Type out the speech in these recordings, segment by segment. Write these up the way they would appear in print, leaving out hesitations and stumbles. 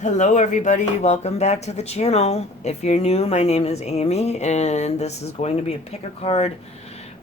Hello everybody, welcome back to the channel. If you're new, my name is Amy and this is going to be a pick a card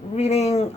reading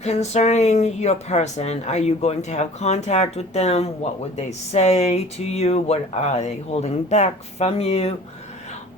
concerning your person. Are you going to have contact with them? What would they say to you? What are they holding back from you?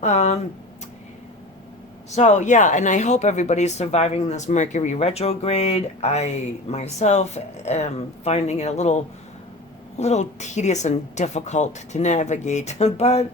Um, so yeah, and I hope everybody's surviving this Mercury retrograde. I myself am finding it a little tedious and difficult to navigate. But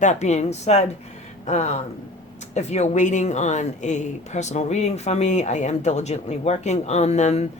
that being said, if you're waiting on a personal reading from me, I am diligently working on them.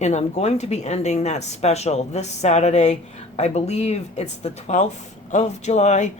And I'm going to be ending that special this Saturday. I believe it's the 12th of July.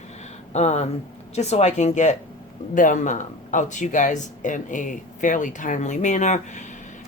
Just so I can get them out to you guys in a fairly timely manner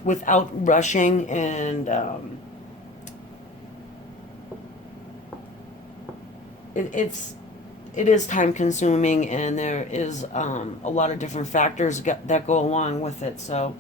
without rushing and it is time consuming, and there is a lot of different factors that go along with it. So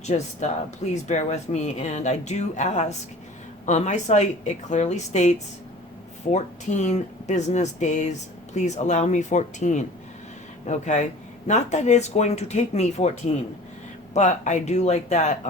just please bear with me. And I do ask, on my site it clearly states 14 business days. Please allow me 14. Okay, not that it's going to take me 14, but I do like that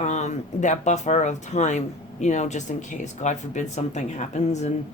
that buffer of time, just in case, God forbid, something happens and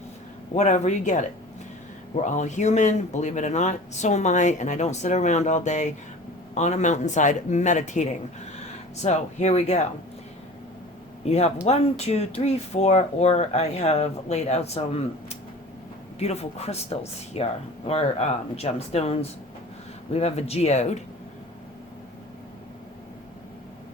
whatever, you get it. We're all human, believe it or not. So am I, and I don't sit around all day on a mountainside meditating. So here we go. You have 1, 2, 3, 4, or I have laid out some beautiful crystals here, or gemstones. We have a geode.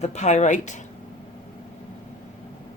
The pyrite,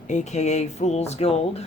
aka fool's gold.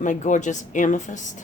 My gorgeous amethyst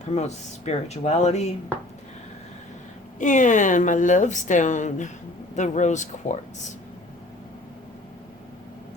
promotes spirituality. And my love stone, the rose quartz.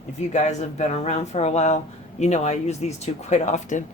If you guys have been around for a while, you know I use these two quite often.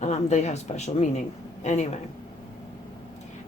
They have special meaning. Anyway,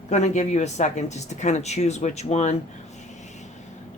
gonna give you a second just to kind of choose which one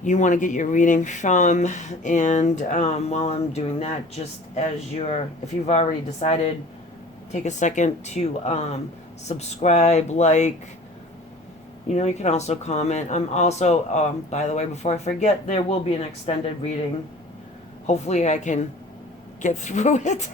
you want to get your reading from. And while I'm doing that, just as if you've already decided, take a second to subscribe, like, you can also comment. I'm also, by the way, before I forget, there will be an extended reading. Hopefully I can get through it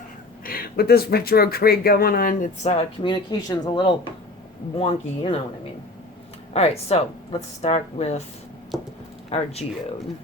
with this retrograde going on. It's communication's a little wonky, you know what I mean. All right, so let's start with our geode.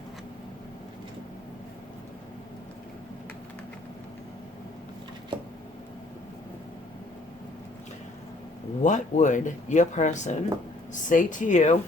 What would your person say to you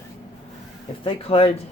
if they could?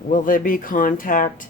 Will there be contact?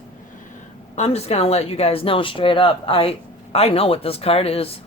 I'm just going to let you guys know straight up. I know what this card is.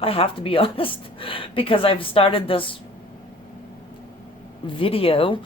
I have to be honest, because I've started this video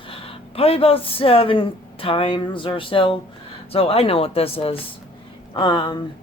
probably about 7 times or so. So I know what this is. And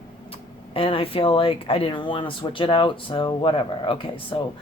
I feel like I didn't want to switch it out, so whatever. Okay, so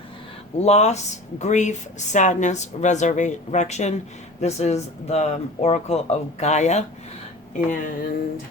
loss, grief, sadness, resurrection. This is the Oracle of Gaia, and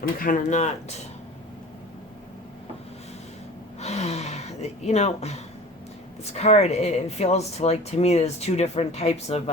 I'm kind of not, this card, it feels to me there's 2 different types of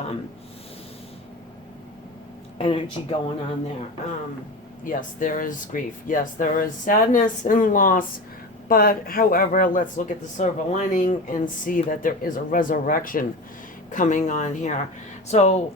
energy going on there. Yes, there is grief. Yes, there is sadness and loss. But, however, let's look at the silver lining and see that there is a resurrection coming on here. So,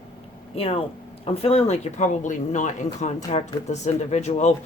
I'm feeling like you're probably not in contact with this individual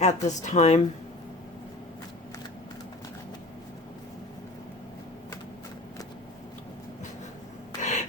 at this time.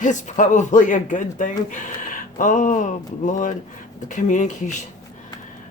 It's probably a good thing. Oh, Lord. The communication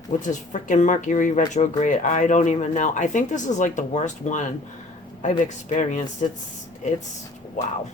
with this freaking Mercury retrograde, I don't even know. I think this is like the worst one I've experienced. It's wow.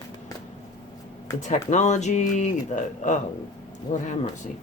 The technology, oh, Lord have mercy.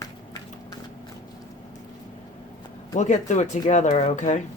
We'll get through it together, okay?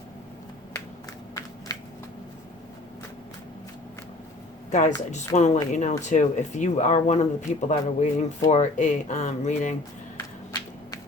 guys, I just want to let you know too, if you are one of the people that are waiting for a reading,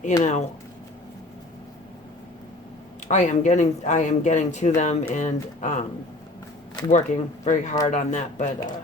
you know, I am getting to them and working very hard on that, but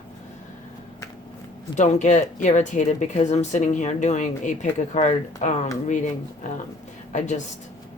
don't get irritated because I'm sitting here doing a pick a card reading.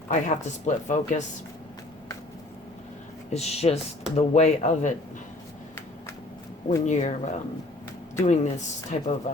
I have to split focus. It's just the way of it when you're doing this type of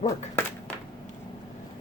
work.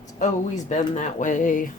It's always been that way.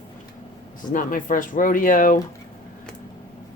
This is not my first rodeo.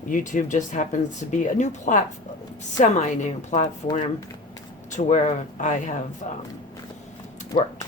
YouTube just happens to be a new semi-new platform to where I have worked.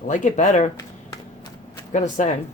I like it better, gotta say.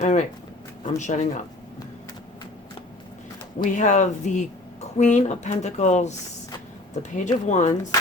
Alright, I'm shutting up. We have the Queen of Pentacles, the Page of Wands,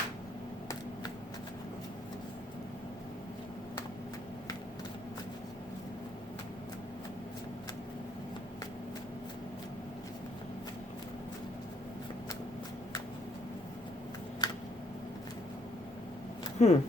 I'm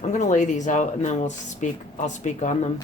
going to lay these out and then I'll speak on them.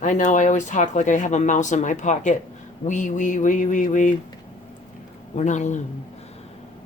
I know I always talk like I have a mouse in my pocket. We. We're not alone.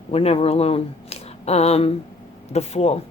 We're never alone. The Fool.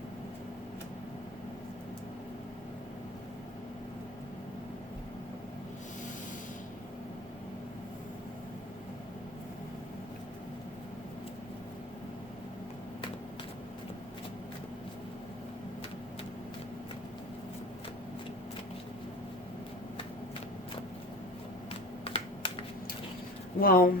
Well,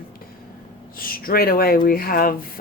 straight away we have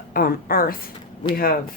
Earth. We have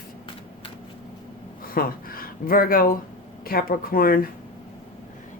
Virgo, Capricorn,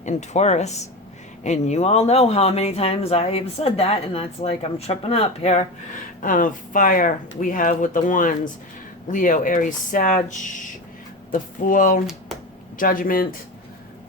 and Taurus. And you all know how many times I've said that, and that's like I'm tripping up here. Fire, we have with the Wands, Leo, Aries, Sag, the Fool, Judgment.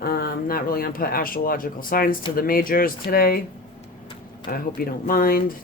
Not really going to put astrological signs to the majors today. I hope you don't mind.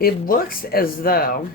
It looks as though,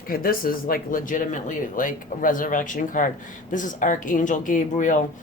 okay, this is like legitimately like a resurrection card. This is Archangel Gabriel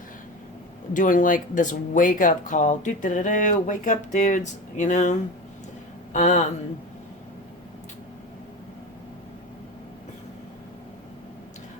doing like this wake up call. Wake up, dudes, you know.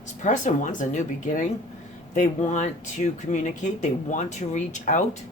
This person wants a new beginning. They want to communicate. They want to reach out.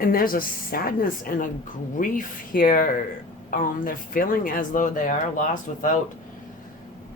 And there's a sadness and a grief here. They're feeling as though they are lost without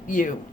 you.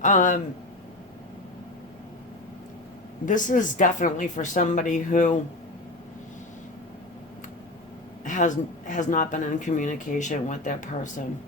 This is definitely for somebody who has not been in communication with their person.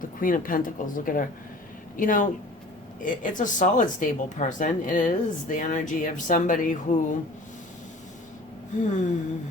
The Queen of Pentacles, look at her. You know, it's a solid, stable person. It is the energy of somebody who, you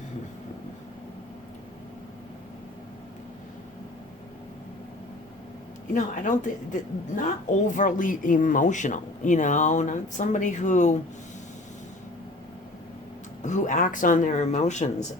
know, I don't think, not overly emotional, you know, not somebody who acts on their emotions.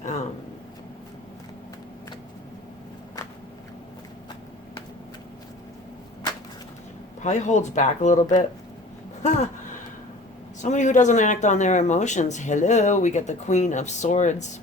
Probably holds back a little bit. Somebody who doesn't act on their emotions. Hello, we get the Queen of Swords.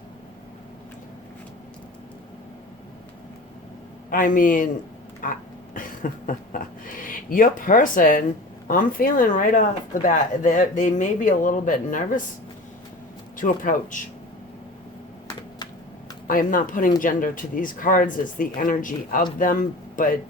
I mean, your person, I'm feeling right off the bat, they may be a little bit nervous to approach. I am not putting gender to these cards. It's the energy of them, but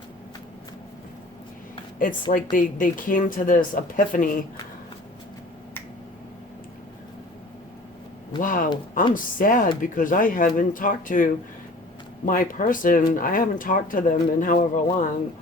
it's like they came to this epiphany. Wow, I'm sad because I haven't talked to my person. I haven't talked to them in however long.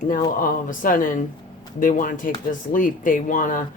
Now all of a sudden they want to take this leap. They want to,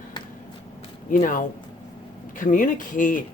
you know, communicate.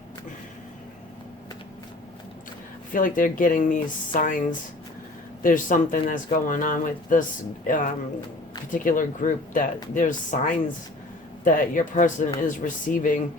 I feel like they're getting these signs. There's something that's going on with this particular group that there's signs that your person is receiving.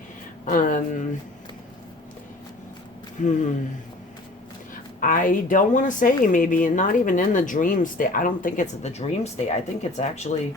I don't want to say maybe, and not even in the dream state. I don't think it's the dream state. I think it's actually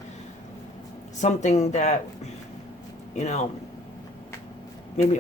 something that, you know, maybe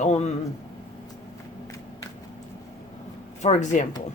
for example,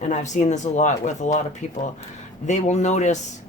and I've seen this a lot with a lot of people, they will notice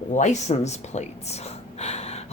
license plates.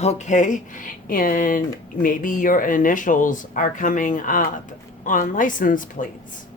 Okay, and maybe your initials are coming up on license plates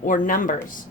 or numbers.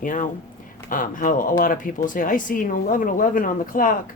You know, how a lot of people say, I see an 1111 on the clock,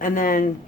and then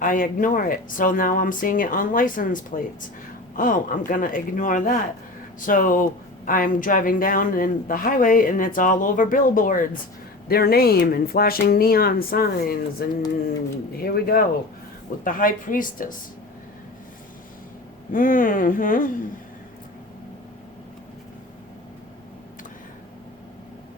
I ignore it, so now I'm seeing it on license plates. Oh, I'm gonna ignore that, so I'm driving down in the highway and it's all over billboards, their name and flashing neon signs, and here we go with the high priestess.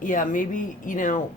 Yeah, maybe, you know,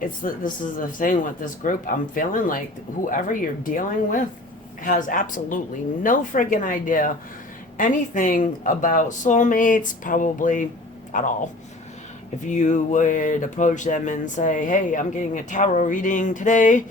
this is the thing with this group. I'm feeling like whoever you're dealing with has absolutely no friggin' idea anything about soulmates, probably at all. If you would approach them and say, hey, I'm getting a tarot reading today,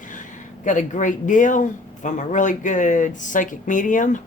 got a great deal from a really good psychic medium,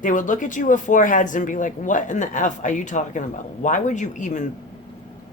they would look at you with foreheads and be like, what in the F are you talking about? Why would you even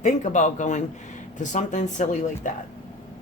think about going to something silly like that?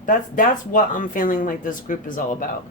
That's what I'm feeling like this group is all about.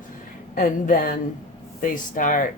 And then they start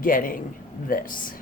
getting this.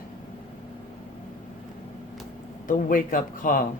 The wake-up call.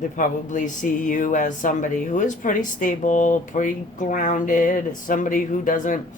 They probably see you as somebody who is pretty stable, pretty grounded, somebody who doesn't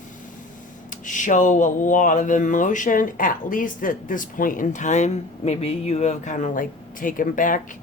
show a lot of emotion, at least at this point in time. Maybe you have kind of like taken back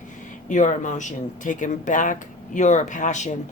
your emotion, taken back your passion,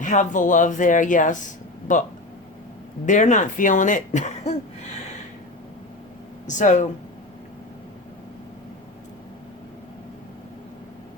have the love there, yes, but they're not feeling it. So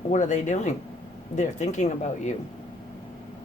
what are they doing? They're thinking about you.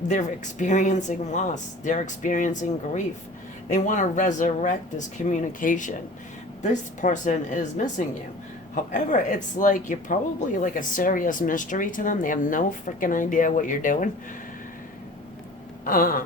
They're experiencing loss. They're experiencing grief. They want to resurrect this communication. This person is missing you. However, it's like you're probably like a serious mystery to them. They have no freaking idea what you're doing. I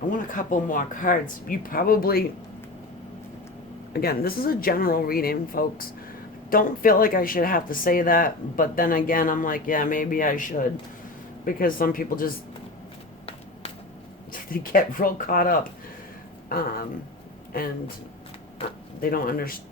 want a couple more cards. You probably, again, this is a general reading, folks. Don't feel like I should have to say that, but then again, I'm like, yeah, maybe I should. Because some people just, they get real caught up. And they don't understand.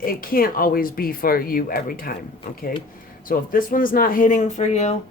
It can't always be for you every time, okay? So if this one's not hitting for you,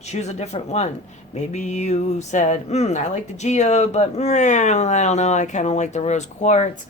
choose a different one. Maybe you said, I like the Geode, but I don't know, I kind of like the rose quartz.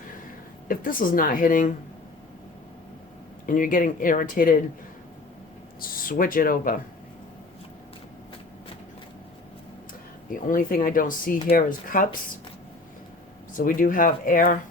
If this is not hitting and you're getting irritated, switch it over. The only thing I don't see here is cups. So we do have air,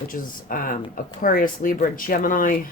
which is Aquarius, Libra, Gemini.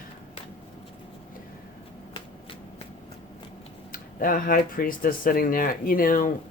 That high priestess sitting there, you know,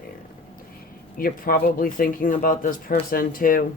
you're probably thinking about this person too.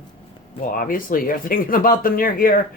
Well, obviously you're thinking about them, you're here.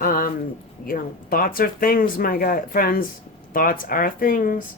You know, thoughts are things, my friends. Thoughts are things.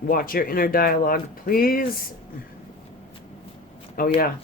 Watch your inner dialogue, please. Oh yeah,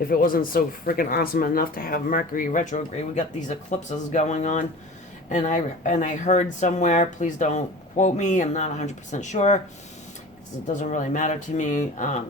if it wasn't so freaking awesome enough to have Mercury retrograde, we got these eclipses going on. And I heard somewhere, please don't quote me, I'm not 100% sure, because it doesn't really matter to me. I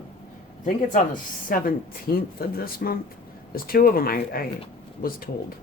think it's on the 17th of this month. There's two of them, I was told.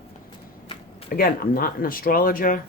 Again, I'm not an astrologer,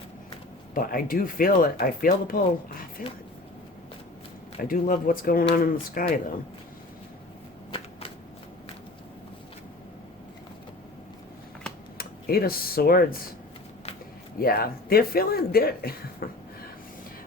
but I do feel it. I feel the pull. I feel it. I do love what's going on in the sky, though. Eight of Swords. Yeah, they're feeling they're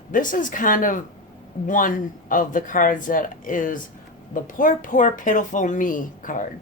this is kind of one of the cards that is the poor, poor, pitiful me card.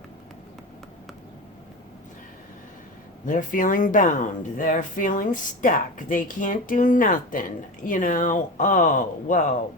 They're feeling bound. They're feeling stuck. They can't do nothing. You know, oh, well,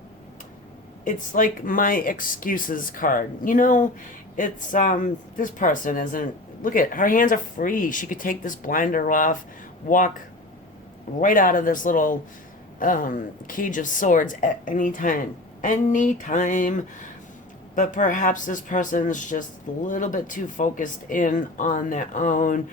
it's like my excuses card. You know, it's, this person isn't, look at, her hands are free. She could take this blinder off, walk right out of this little, cage of swords at any time. Any time. But perhaps this person is just a little bit too focused in on their own,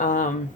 um,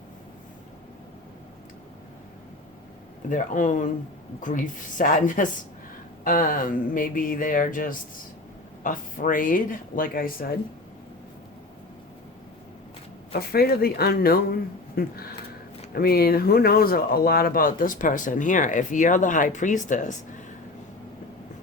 their own grief, sadness. Maybe they're just afraid, like I said, afraid of the unknown. I mean, who knows a lot about this person here? If you're the high priestess,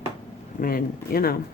I mean, you know.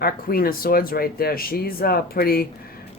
Our Queen of Swords right there, she's pretty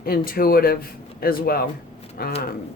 intuitive as well. I'm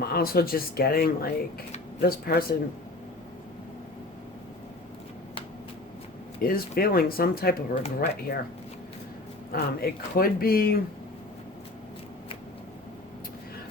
also just getting like this person is feeling some type of regret here. It could be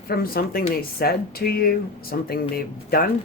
from something they said to you, something they've done,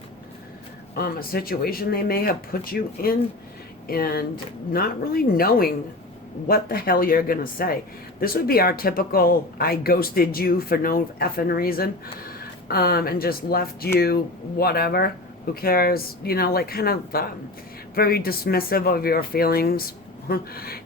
a situation they may have put you in, and not really knowing what the hell you're gonna say. This would be our typical I ghosted you for no effing reason, and just left you whatever, who cares, you know, like kind of very dismissive of your feelings.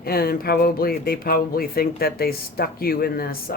And they probably think that they stuck you in this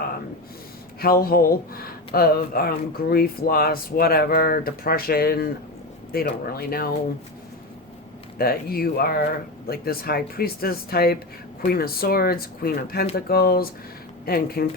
hellhole of grief, loss, whatever, depression. They don't really know that you are like this high priestess type, Queen of Swords, Queen of Pentacles, and can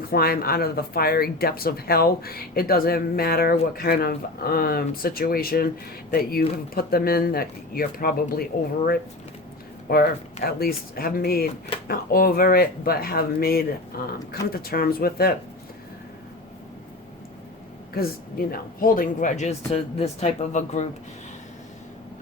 climb out of the fiery depths of hell. It doesn't matter what kind of situation that you have put them in, that you're probably over it, or at least have made, not over it, but have made, come to terms with it. Because, you know, holding grudges to this type of a group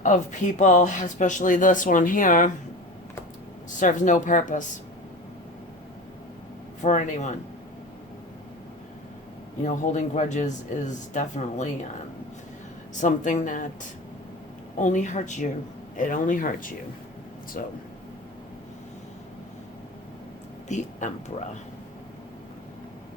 of people, especially this one here, serves no purpose for anyone. You know, holding grudges is definitely something that only hurts you. It only hurts you. So, the Emperor.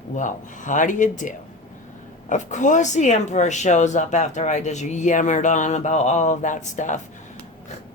Well, how do you do? Of course the Emperor shows up after I just yammered on about all of that stuff.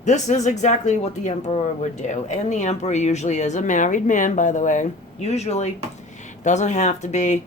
This is exactly what the Emperor would do. And the Emperor usually is a married man, by the way. Usually. Doesn't have to be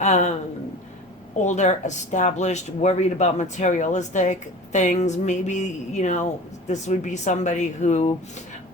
older, established, worried about materialistic things. Maybe, you know, this would be somebody who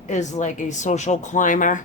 is like a social climber.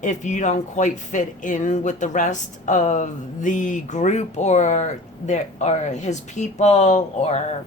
If you don't quite fit in with the rest of the group or his people, or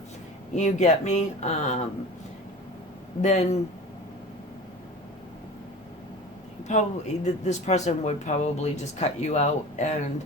you get me, then probably this person would probably just cut you out and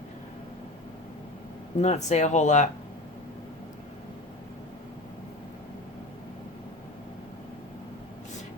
not say a whole lot.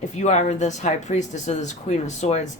If you are this high priestess or this Queen of Swords,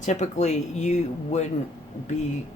typically you wouldn't be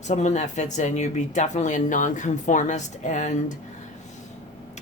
someone that fits in. You'd be definitely a nonconformist. And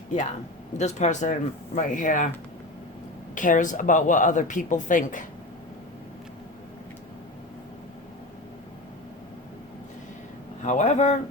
yeah, this person right here cares about what other people think. However,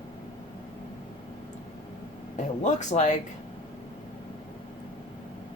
it looks like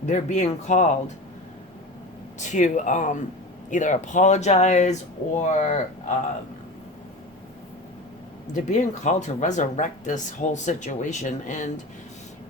they're being called to either apologize or they're being called to resurrect this whole situation. And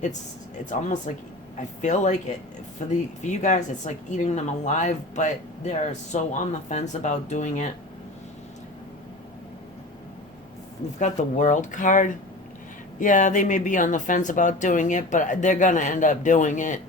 it's almost like, I feel like it for you guys, it's like eating them alive, but they're so on the fence about doing it. We've got the World card. Yeah, they may be on the fence about doing it, but they're gonna end up doing it.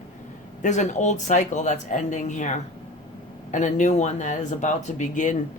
There's an old cycle that's ending here, and a new one that is about to begin.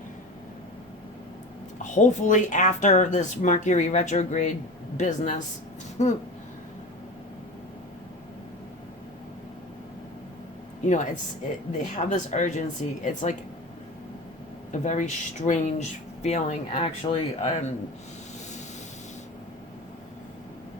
Hopefully, after this Mercury retrograde business. You know, they have this urgency. It's like a very strange feeling, actually.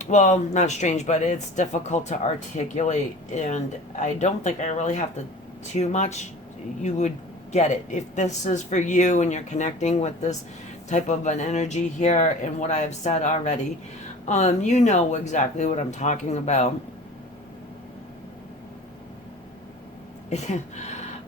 Well, not strange, but it's difficult to articulate, and I don't think I really have to too much. You would get it if this is for you and you're connecting with this type of an energy here and what I have said already. You know exactly what I'm talking about.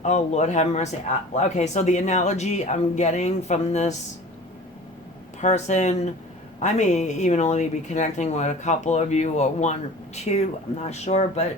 Oh, Lord have mercy. Okay, so the analogy I'm getting from this person, I may even only be connecting with a couple of you or one or two, I'm not sure, but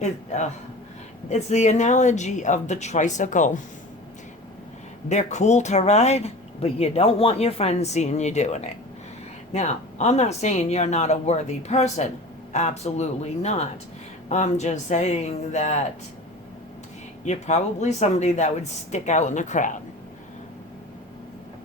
it's the analogy of the tricycle. They're cool to ride, but you don't want your friends seeing you doing it. Now, I'm not saying you're not a worthy person. Absolutely not. I'm just saying that you're probably somebody that would stick out in the crowd.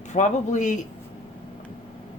Probably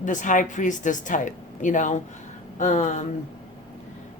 this high priestess type, you know.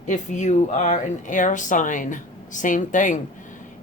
If you are an air sign, same thing.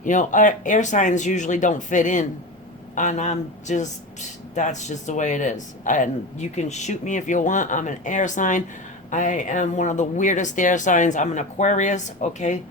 You know, air signs usually don't fit in. And that's just the way it is. And you can shoot me if you want. I'm an air sign. I am one of the weirdest air signs. I'm an Aquarius, okay?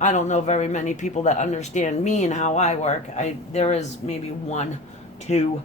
I don't know very many people that understand me and how I work. There is maybe one, two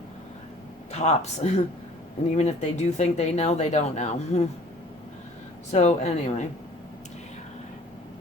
tops. And even if they do think they know, they don't know. So anyway,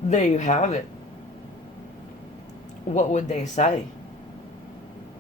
there you have it. What would they say?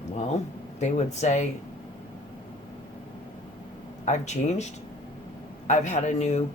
Well, they would say, I've changed. I've had a new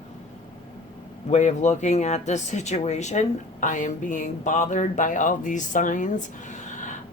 way of looking at this situation. I am being bothered by all these signs.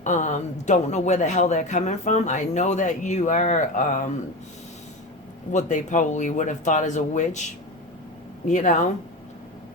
Don't know where the hell they're coming from. I know that you are what they probably would have thought as a witch. You know?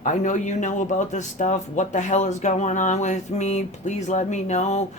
I know you know about this stuff. What the hell is going on with me? Please let me know.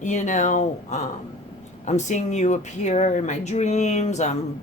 You know, I'm seeing you appear in my dreams. I'm,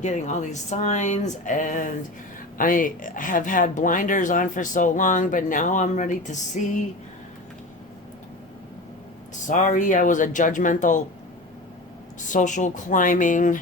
getting all these signs, and I have had blinders on for so long, but now I'm ready to see. Sorry, I was a judgmental, social climbing,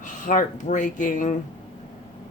heartbreaking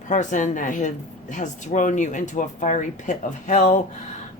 person that has thrown you into a fiery pit of hell.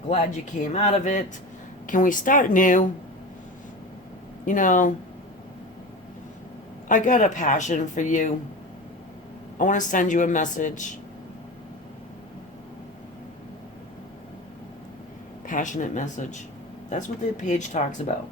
Glad you came out of it. Can we start new? You know, I got a passion for you. I want to send you a message. Passionate message. That's what the page talks about.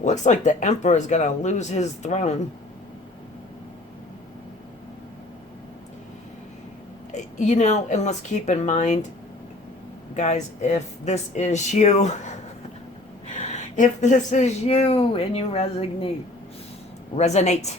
Looks like the emperor is going to lose his throne. You know, and let's keep in mind, guys, if this is you, and you resonate,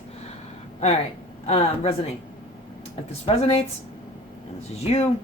all right, resonate. If this resonates, and this is you,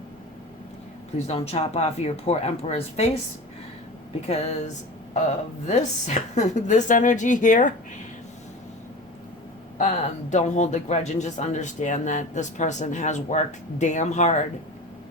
please don't chop off your poor emperor's face because of this, this energy here. Don't hold a grudge and just understand that this person has worked damn hard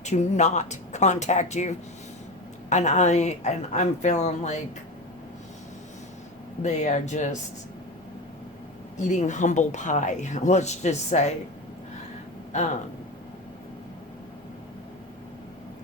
to not contact you, and I'm feeling like they are just eating humble pie. Let's just say,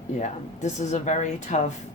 yeah, this is a very tough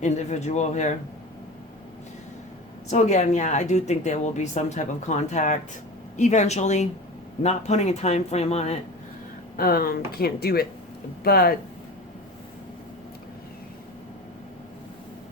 individual here. So again, yeah, I do think there will be some type of contact eventually. Not putting a time frame on it. Can't do it. But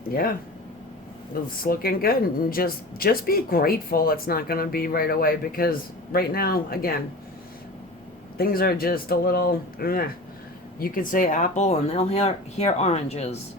yeah, it's looking good. And just be grateful it's not going to be right away, because right now, again, things are just a little... You could say apple and they'll hear oranges,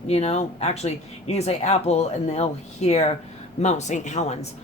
Actually, you can say apple and they'll hear Mount St. Helens.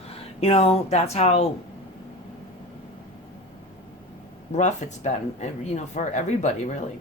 That's how rough it's been, you know, for everybody really.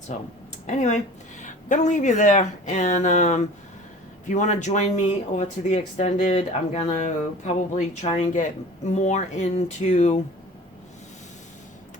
So anyway, I'm gonna leave you there, and if you want to join me over to the extended, I'm gonna probably try and get more into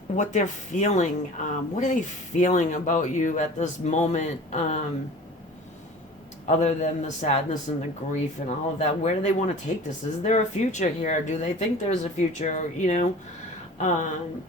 what they're feeling. What are they feeling about you at this moment? Other than the sadness and the grief and all of that, where do they want to take this? Is there a future here? Do they think there's a future? You know,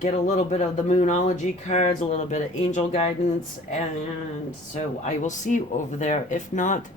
get a little bit of the Moonology cards, a little bit of angel guidance, and so I will see you over there. If not,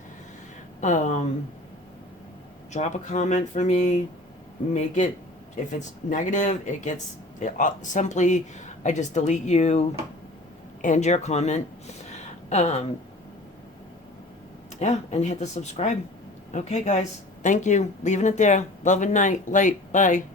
drop a comment for me. Make it, if it's negative, it gets simply, I just delete you and your comment. Yeah, and hit the subscribe. Okay, guys. Thank you. Leaving it there. Love and night. Light. Bye.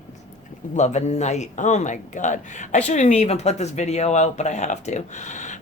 Love and night. Oh my God. I shouldn't even put this video out, but I have to.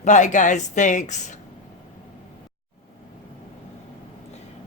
Bye, guys. Thanks.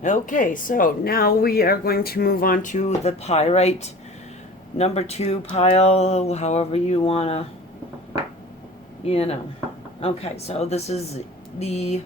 Okay, so now we are going to move on to the Pyrite number 2 pile, however you want to, you know. Okay, so this is the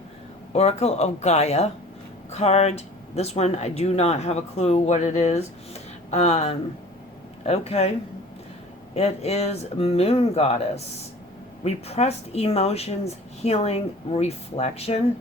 Oracle of Gaia card. This one, I do not have a clue what it is. Okay. It is Moon Goddess. Repressed emotions, healing, reflection.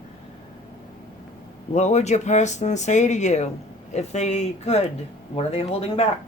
What would your person say to you if they could? What are they holding back?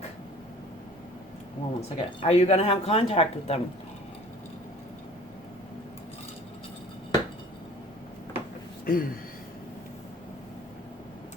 Well, one second. Are you going to have contact with them?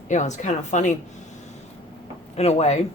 You know, it's kind of funny in a way.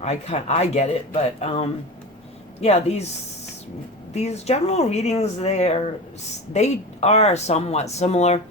I get it, but yeah, these general readings, they are somewhat similar.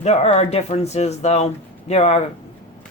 There are differences, though. There are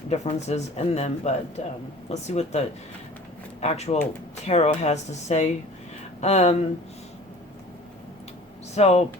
differences in them, but let's see what the actual tarot has to say. So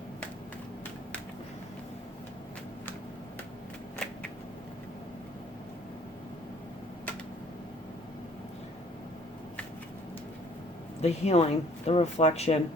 the healing, the reflection.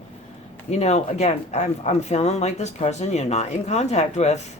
You know, again, I'm feeling like this person you're not in contact with.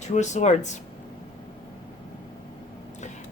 2 of Swords.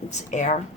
It's air.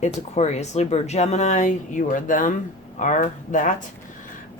It's Aquarius, Libra, Gemini. You or them are that.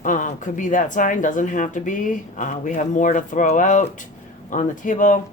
Could be that sign. Doesn't have to be. We have more to throw out on the table.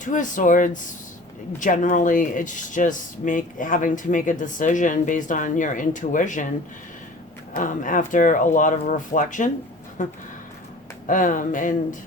Two of Swords, generally, it's just having to make a decision based on your intuition after a lot of reflection. And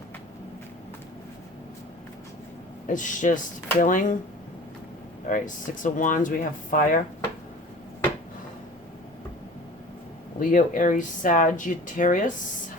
it's just filling. All right, 6 of Wands, we have fire. Leo, Aries, Sagittarius.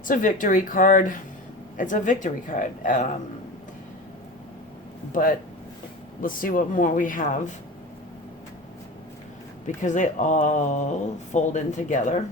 It's a victory card. It's a victory card. But let's see what more we have, because they all fold in together.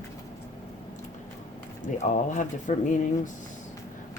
They all have different meanings.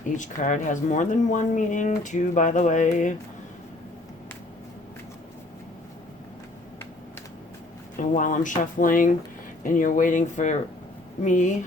Each card has more than one meaning, too, by the way. And while I'm shuffling and you're waiting for me,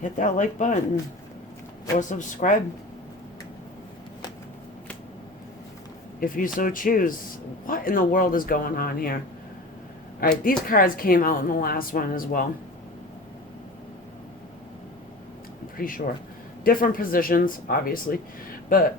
hit that like button or subscribe if you so choose. What in the world is going on here? Alright, these cards came out in the last one as well. I'm pretty sure. Different positions, obviously. But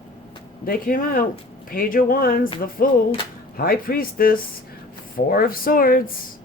they came out. Page of Wands, the Fool, High Priestess, 4 of Swords.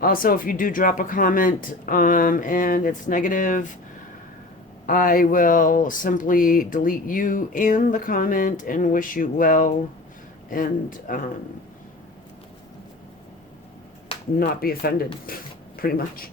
Also, if you do drop a comment and it's negative, I will simply delete you in the comment and wish you well, and not be offended, pretty much.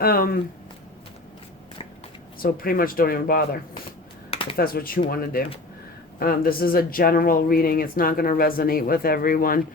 So pretty much don't even bother if that's what you want to do. This is a general reading. It's not going to resonate with everyone.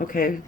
Okay.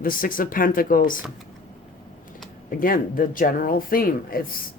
The Six of Pentacles. Again, the general theme. It's...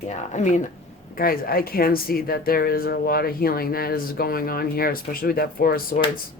Yeah, I mean, guys, I can see that there is a lot of healing that is going on here, especially with that Four of Swords.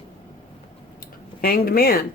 Hanged Man.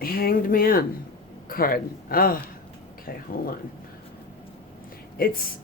Hanged Man card. Oh, okay, hold on. It's...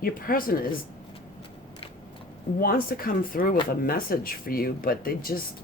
Your person wants to come through with a message for you, but they just...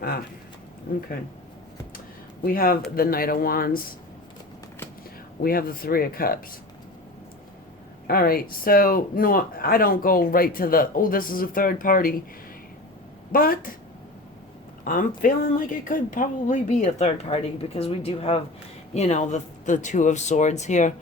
okay. We have the Knight of Wands. We have the Three of Cups. Alright, so, no, I don't go right to the, oh, this is a third party. But, I'm feeling like it could probably be a third party, because we do have, you know, the Two of Swords here.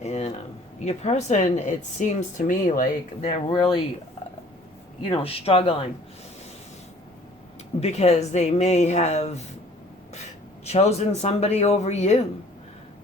Your person, it seems to me like they're really, you know, struggling. Because they may have chosen somebody over you.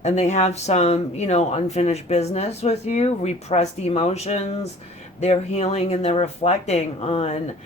And they have some, you know, unfinished business with you, repressed emotions. They're healing and they're reflecting on,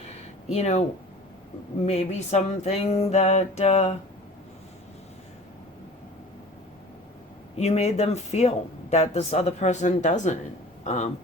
you know, maybe something that you made them feel that this other person doesn't.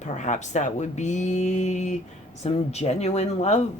Perhaps that would be some genuine love.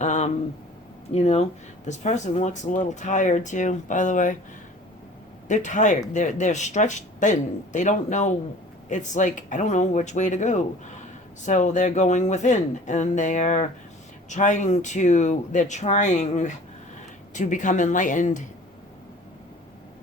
You know, this person looks a little tired too, by the way. They're tired. They're stretched thin. They don't know. It's like, I don't know which way to go. So they're going within, and they're trying to become enlightened.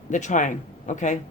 They're trying, okay?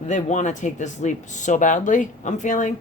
They want to take this leap so badly, I'm feeling,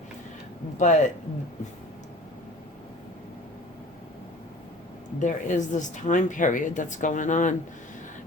but there is this time period that's going on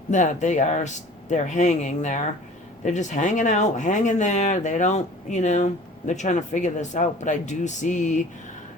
that they're hanging there. They're just hanging out, hanging there. They don't, you know, they're trying to figure this out. But I do see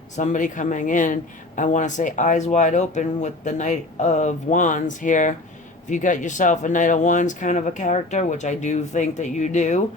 somebody coming in. I want to say eyes wide open with the Knight of Wands here. If you got yourself a Knight of Wands kind of a character, which I do think that you do,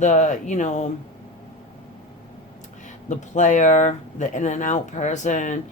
you know, the player, the in and out person,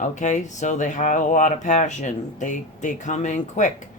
okay, so they have a lot of passion. They come in quick.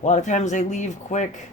A lot of times they leave quick.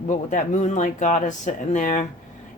But with that Moonlight Goddess sitting there,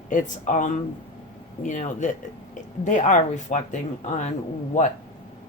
it's, you know, that they are reflecting on what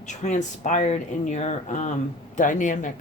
transpired in your dynamic.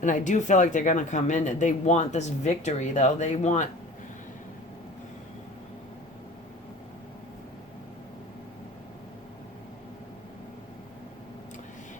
And I do feel like they're going to come in. They want this victory, though. They want...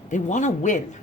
They want to win.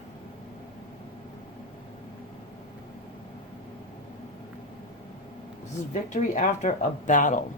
This is victory after a battle.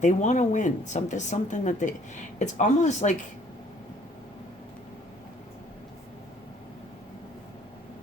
They want to win. There's something that they... It's almost like...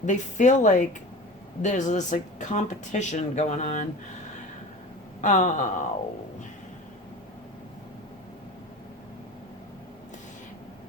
They feel like there's this like competition going on. Oh...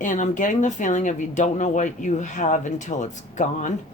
And I'm getting the feeling of you don't know what you have until it's gone.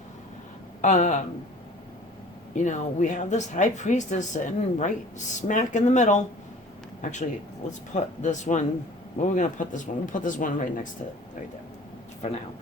You know, we have this High Priestess sitting right smack in the middle. Actually, let's put this one... Where are we going to put this one? We'll put this one right next to it. Right there. For now.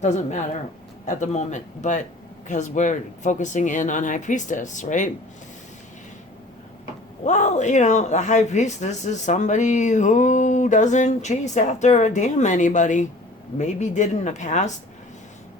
Doesn't matter at the moment. But, because we're focusing in on High Priestess, right? Well, you know, the High Priestess is somebody who doesn't chase after a damn anybody. Maybe did in the past.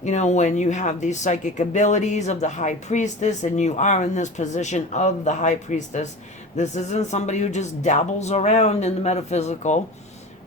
You know, when you have these psychic abilities of the High Priestess and you are in this position of the High Priestess, this isn't somebody who just dabbles around in the metaphysical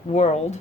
world.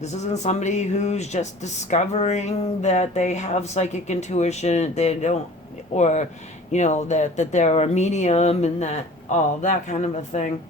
This isn't somebody who's just discovering that they have psychic intuition, they don't, or, you know, that they're a medium and that, all that kind of a thing.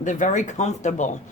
They're very comfortable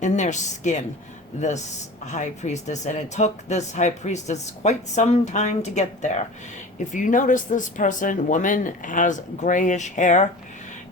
in their skin, this High Priestess, and it took this High Priestess quite some time to get there. If you notice, this woman has grayish hair,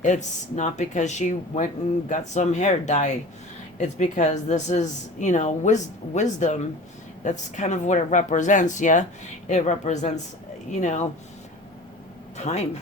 It's not because she went and got some hair dye. It's because this is, wisdom. That's kind of what it represents, yeah? It represents, time.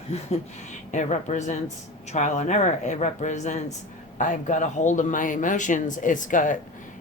It represents trial and error. It represents I've got a hold of my emotions. It's got,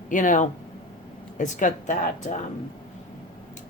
you know, it's got that,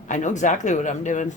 I know exactly what I'm doing.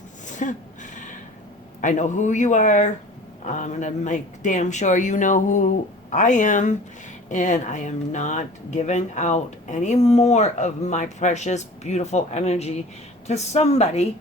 I know who you are. I'm going to make damn sure you know who I am. And I am not giving out any more of my precious, beautiful energy to somebody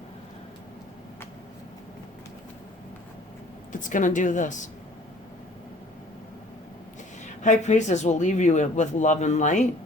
that's going to do this. High Priestess will leave you with love and light.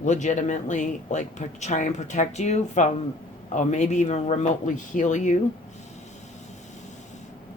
Legitimately, like, try and protect you from, or maybe even remotely heal you.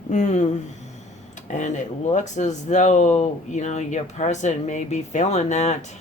And it looks as though, your person may be feeling that.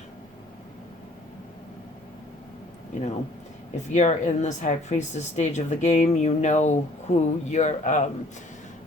If you're in this High Priestess stage of the game, you know who your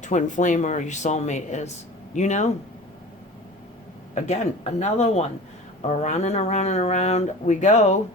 twin flame or your soulmate is. Again, another one. Around and around and around we go.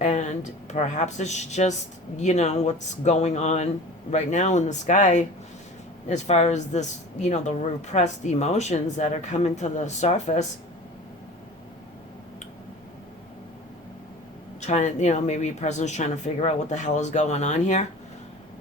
And perhaps it's just, what's going on right now in the sky as far as this, the repressed emotions that are coming to the surface. Maybe a person's trying to figure out what the hell is going on here.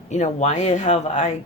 Why have I,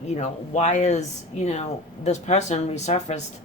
why is, this person resurfaced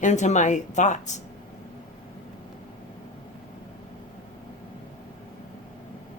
into my thoughts?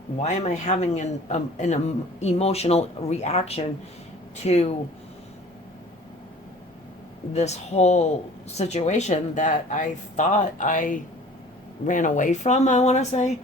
Why am I having an emotional reaction to this whole situation that I thought I ran away from, I want to say?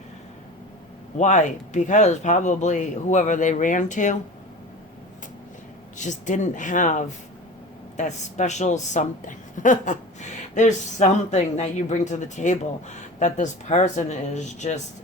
Why? Because probably whoever they ran to just didn't have that special something. There's something that you bring to the table that this person is just,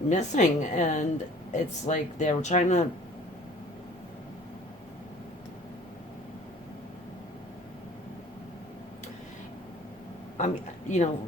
missing. And it's like they were trying to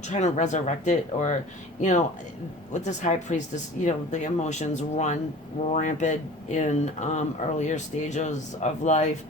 trying to resurrect it, or, with this High Priestess, the emotions run rampant in earlier stages of life.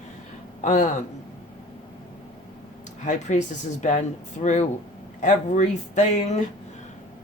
High Priestess has been through everything,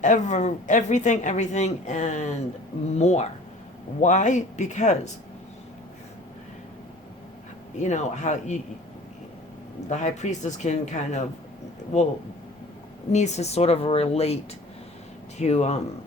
everything, and more. Why? Because, how the High Priestess can kind of, needs to sort of relate to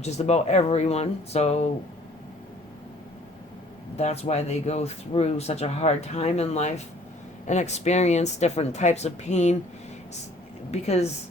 just about everyone. So that's why they go through such a hard time in life and experience different types of pain. Because,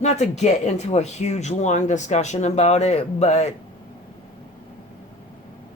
not to get into a huge long discussion about it, but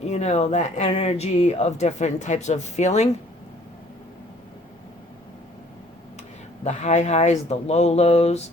that energy of different types of feeling, the high highs, the low lows.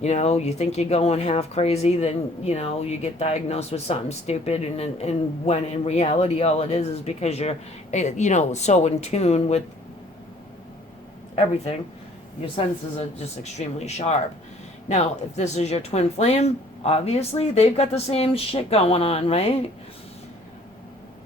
You think you're going half crazy, then, you get diagnosed with something stupid, and when in reality all it is because you're, so in tune with everything. Your senses are just extremely sharp. Now, if this is your twin flame, obviously they've got the same shit going on, right?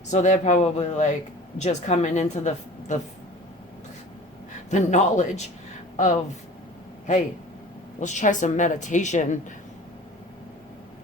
So they're probably like just coming into the knowledge of, hey, let's try some meditation.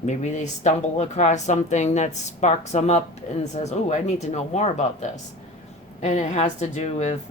Maybe they stumble across something that sparks them up and says, oh, I need to know more about this. And it has to do with,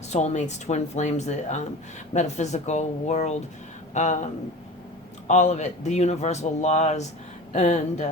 soulmates, twin flames, the metaphysical world, all of it, the universal laws, and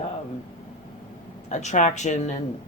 attraction and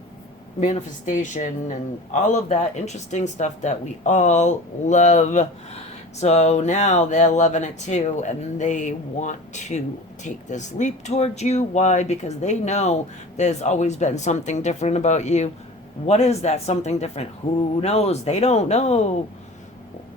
manifestation and all of that interesting stuff that we all love. So now they're loving it too, and they want to take this leap towards you. Why? Because they know there's always been something different about you. What is that something different? Who knows? They don't know.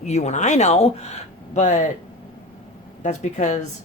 You and I know, but That's because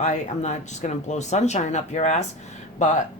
I'm not just going to blow sunshine up your ass, but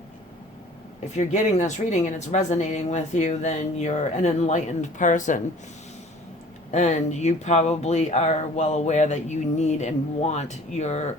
if you're getting this reading and it's resonating with you, then you're an enlightened person. And you probably are well aware that you need and want your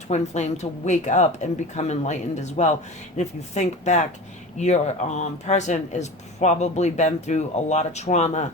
twin flame to wake up and become enlightened as well. And if you think back, your person has probably been through a lot of trauma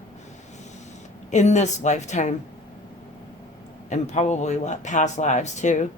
in this lifetime, and probably past lives too.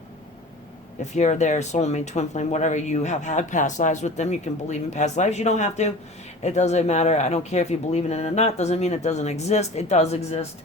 If you're their soulmate, twin flame, whatever, you have had past lives with them. You can believe in past lives. You don't have to. It doesn't matter. I don't care if you believe in it or not. Doesn't mean it doesn't exist. It does exist.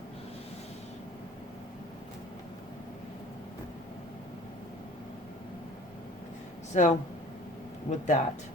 So, with that,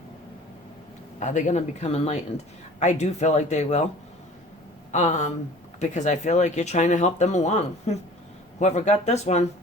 are they going to become enlightened? I do feel like they will. Because I feel like you're trying to help them along. Whoever got this one,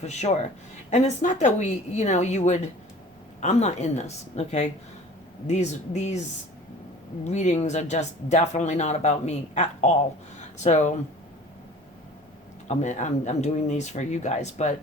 for sure. And it's not that we, you would, I'm not in this, okay? These readings are just definitely not about me at all. So, I'm doing these for you guys, but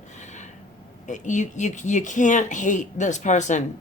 you can't hate this person,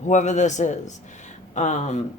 whoever this is. You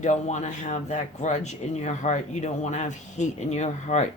don't want to have that grudge in your heart. You don't want to have hate in your heart.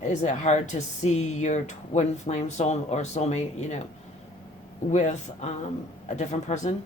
Is it hard to see your twin flame soul or soulmate, with a different person?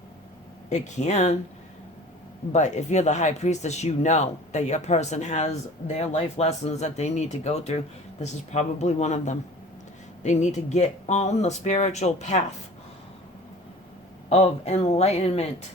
It can. But if you're the high priestess, you know that your person has their life lessons that they need to go through. This is probably one of them. They need to get on the spiritual path of enlightenment.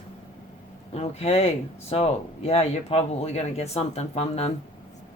Okay, so yeah, you're probably going to get something from them.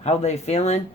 How they feeling?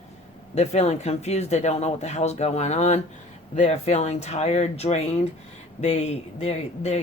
They're feeling confused. They don't know what the hell's going on. They're feeling tired, drained. They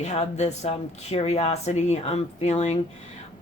have this curiosity. I'm feeling.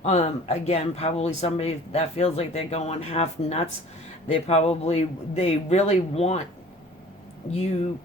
Again, probably somebody that feels like they're going half nuts. They really want you.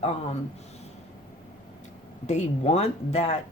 They want that.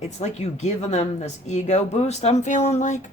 It's like you give them this ego boost. I'm feeling like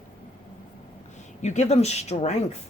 you give them strength.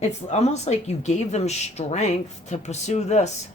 It's almost like you gave them strength to pursue this.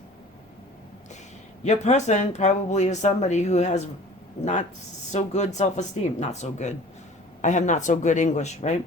Your person probably is somebody who has not so good self-esteem. Not so good. I have not so good English, right?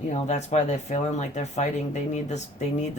That's why they're feeling like they're fighting. They need this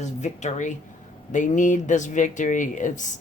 victory. They need this victory. It's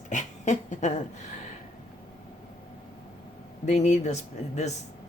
they need this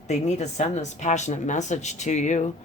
they need to send this passionate message to you.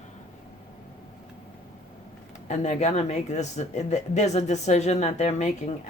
And they're going to make this, there's a decision that they're making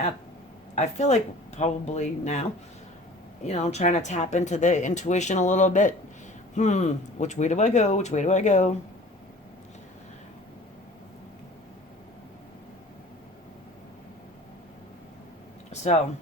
I feel like probably now, trying to tap into the intuition a little bit. Which way do I go? Which way do I go? So,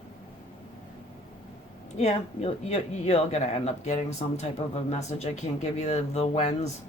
yeah, you're gonna end up getting some type of a message. I can't give you the whens.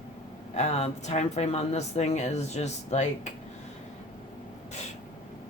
The time frame on this thing is just like,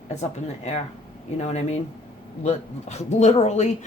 it's up in the air. You know what I mean? Literally.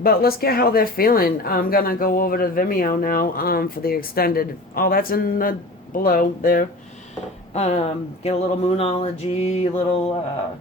But let's get how they're feeling. I'm gonna go over to Vimeo now for the extended. All that's in the below there. Get a little moonology, little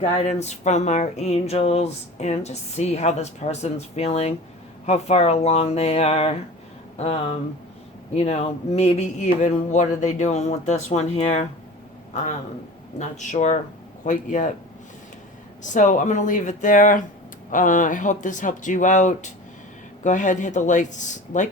guidance from our angels, and just see how this person's feeling, how far along they are. Maybe even what are they doing with this one here. Not sure quite yet. So I'm going to leave it there. I hope this helped you out. Go ahead, hit the like,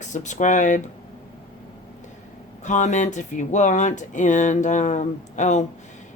subscribe, comment if you want, and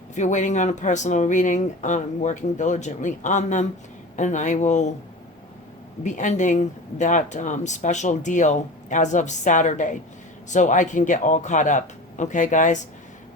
if you're waiting on a personal reading, I'm working diligently on them, and I will be ending that special deal as of Saturday, so I can get all caught up. Okay, guys?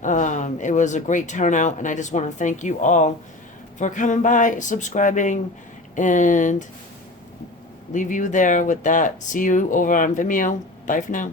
It was a great turnout, and I just want to thank you all for coming by, subscribing, and leave you there with that. See you over on Vimeo. Bye for now.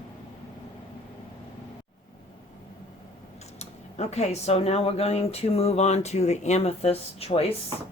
Okay, so now we're going to move on to the Amethyst choice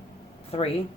3.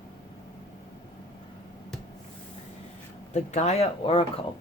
The Gaia Oracle.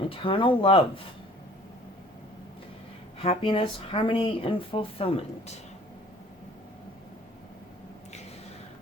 Eternal love. Happiness, harmony, and fulfillment.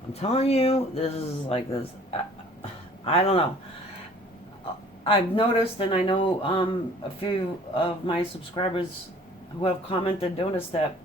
I'm telling you, this is like this. I don't know. I've noticed, and I know a few of my subscribers who have commented noticed that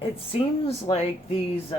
it seems like these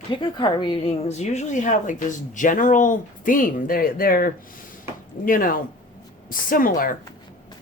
pick a card readings usually have like this general theme. They're you know, similar,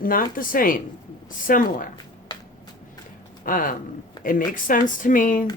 not the same, similar. It makes sense to me.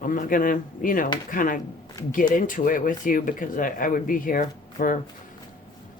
I'm not gonna, you know, kind of get into it with you because I would be here for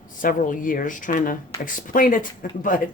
several years trying to explain it. But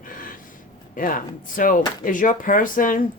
yeah, so is your person,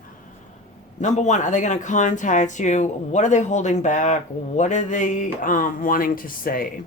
number one, are they going to contact you? What are they holding back? What are they wanting to say?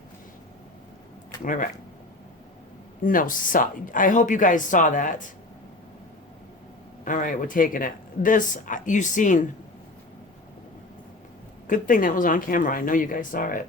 All right. No, I hope you guys saw that. All right, we're taking it. This, you've seen. Good thing that was on camera. I know you guys saw it.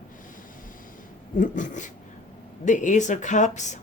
The Ace of Cups.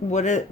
This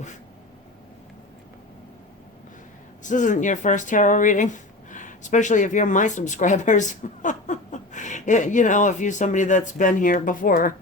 isn't your first tarot reading, especially if you're my subscribers. You know, if you're somebody that's been here before.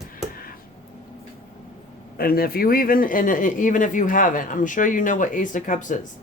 And if you even if you haven't, I'm sure you know what Ace of Cups is.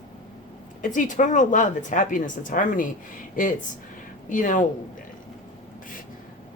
It's eternal love, it's happiness, it's harmony. It's, you know,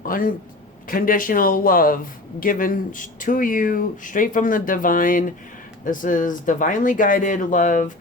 unconditional love given to you straight from the divine. This is divinely guided love.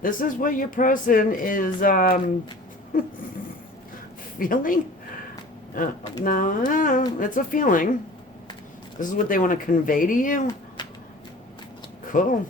This is what your person is feeling. No, it's a feeling. This is what they want to convey to you. Cool.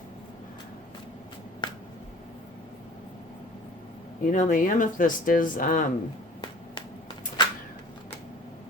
You know, the amethyst is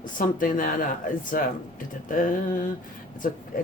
something that it's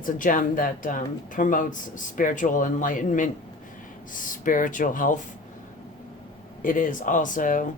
a gem that promotes spiritual enlightenment, spiritual health. It is also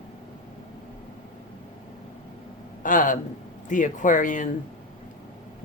the Aquarian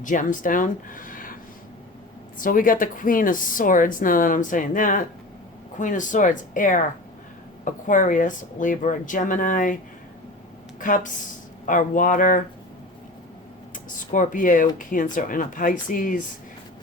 gemstone. So we got the Queen of Swords. Now that I'm saying that, Queen of Swords, air, Aquarius, Libra, Gemini. Cups are water, Scorpio, Cancer, and a Pisces.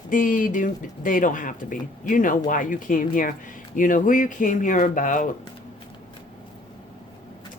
They don't have to be. You know why you came here. You know who you came here about.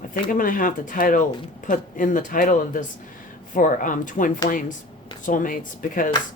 I think I'm going to have the put in the title of this for Twin Flames, Soulmates, because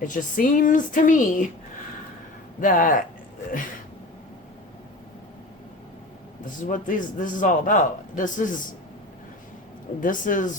it just seems to me that this is what this is all about. This is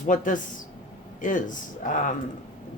what this is.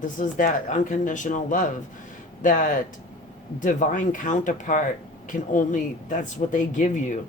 This is that unconditional love, that divine counterpart can only, that's what they give you.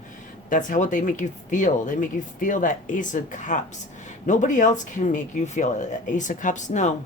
That's what they make you feel. They make you feel that Ace of Cups. Nobody else can make you feel it. Ace of Cups, no.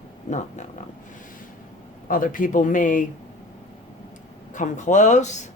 Other people may come close,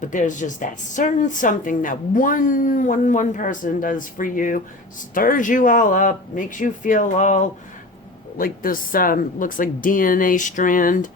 but there's just that certain something that one person does for you, stirs you all up, makes you feel all like this, looks like DNA strand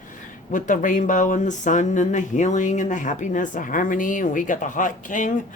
with the rainbow and the sun and the healing and the happiness, the harmony. And we got the hot king.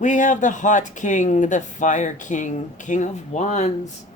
We have the hot king, the fire king, king of wands.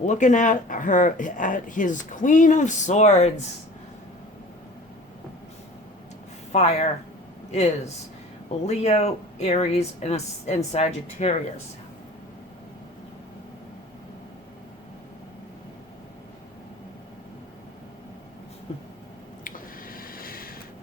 Looking at his Queen of Swords. Fire is Leo, Aries, and Sagittarius.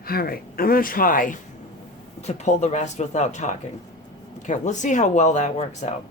All right, I'm going to try to pull the rest without talking. Okay, let's see how well that works out.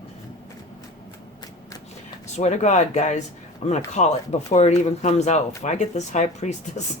I swear to God, guys, I'm going to call it before it even comes out. If I get this High Priestess,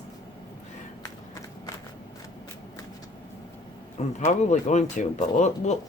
I'm probably going to, but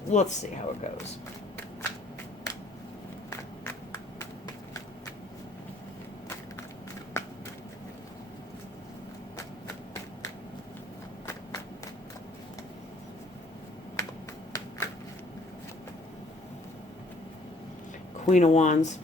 let's see how it goes. Queen of Wands.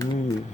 Mm.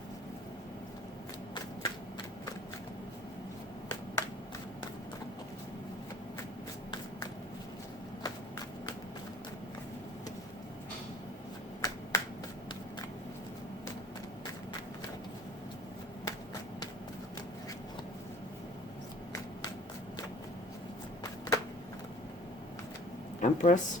Empress.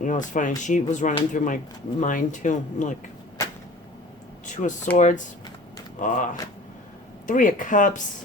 You know, it's funny. She was running through my mind too. Like, Two of Swords. Three of Cups.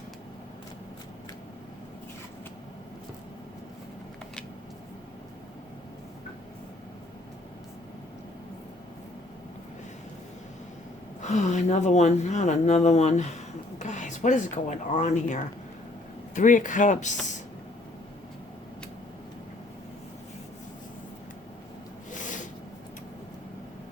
Another one. Not another one. Guys, what is going on here? Three of Cups.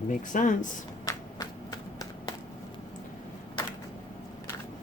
Makes sense.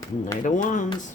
Knight of Wands.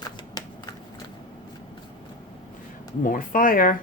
More fire.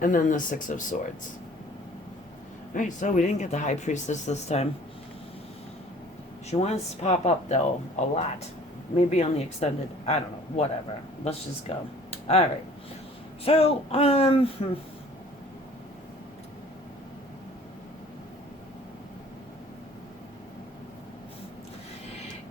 And then the Six of Swords. Alright, so we didn't get the High Priestess this time. She wants to pop up, though, a lot. Maybe on the extended, I don't know, whatever. Let's just go. Alright. So,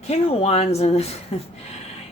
King of Wands, and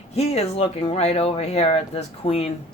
he is looking right over here at this Queen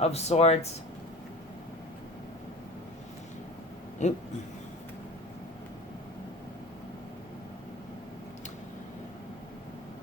of Swords. Oop.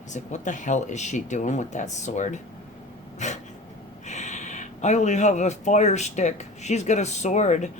He's like, what the hell is she doing with that sword? I only have a fire stick. She's got a sword.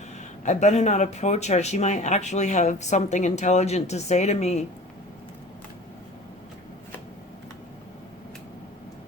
I better not approach her. She might actually have something intelligent to say to me.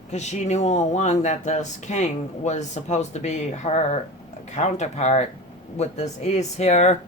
Because she knew all along that this king was supposed to be her counterpart with this ace here.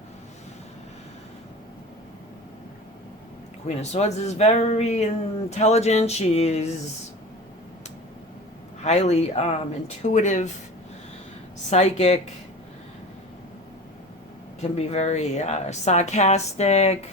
Queen of Swords is very intelligent. She's highly intuitive, psychic, can be very sarcastic,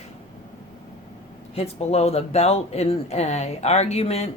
hits below the belt in an argument.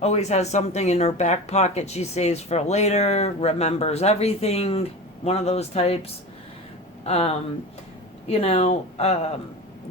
Always has something in her back pocket she saves for later, remembers everything, one of those types.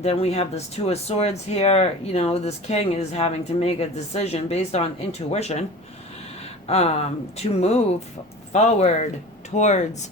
Then we have this Two of Swords here. You know, this king is having to make a decision based on intuition to move forward towards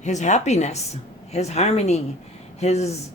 his happiness, his harmony, his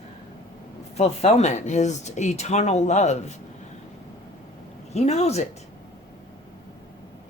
fulfillment, his eternal love. He knows it.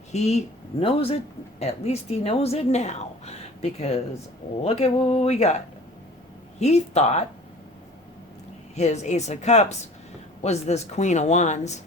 He knows it. At least he knows it now. Because look at what we got. He thought his Ace of Cups was this Queen of Wands.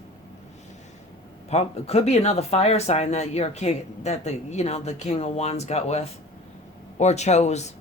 Could be another fire sign that your king, that the King of Wands got with, or chose.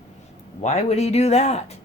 Why would he do that?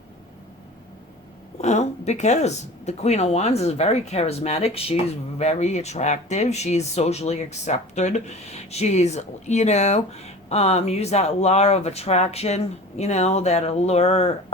Well, because the Queen of Wands is very charismatic. She's very attractive. She's socially accepted. She's, use that law of attraction, that allure.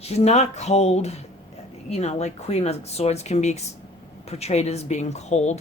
She's not cold, like Queen of Swords can be portrayed as being cold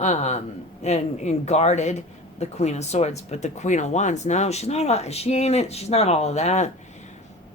and guarded, the Queen of Swords. But the Queen of Wands, no, she's not. She's not all of that.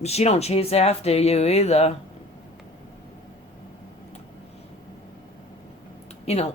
She don't chase after you either.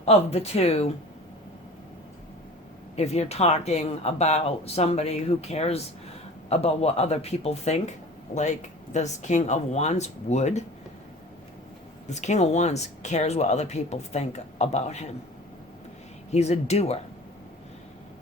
Of the two, if you're talking about somebody who cares about what other people think, like this King of Wands would, this King of Wands cares what other people think about him. He's a doer.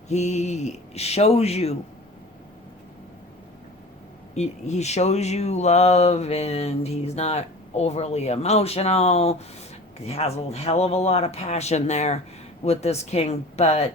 He shows you, he shows you love, and he's not overly emotional. He has a hell of a lot of passion there with this king, but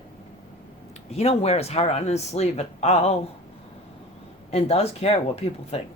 he don't wear his heart on his sleeve at all, and does care what people think.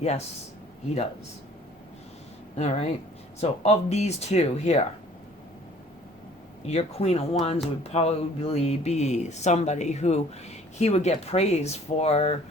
Yes, he does. All right. So of these two here, your Queen of Wands would probably be somebody who he would get praise for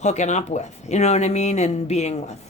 hooking up with. You know what I mean? And being with.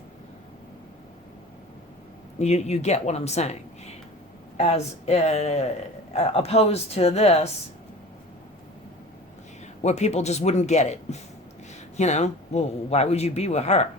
You get what I'm saying. As opposed to this, where people just wouldn't get it. You know? Well, why would you be with her?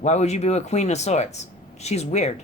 Why would you be with Queen of Swords? She's weird.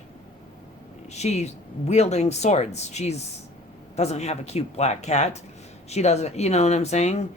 She's wielding swords. She's doesn't have a cute black cat. She doesn't, you know what I'm saying?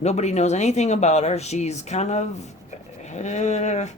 Nobody knows anything about her. She's kind of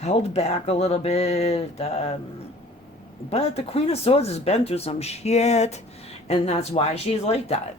held back a little bit. But the Queen of Swords has been through some shit, and that's why she's like that.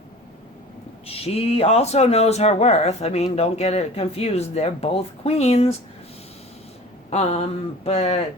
She also knows her worth. I mean, don't get it confused. They're both queens. But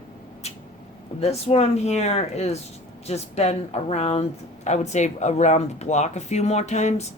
this one here is just been around, I would say, around the block a few more times.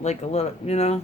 Like a little, you know.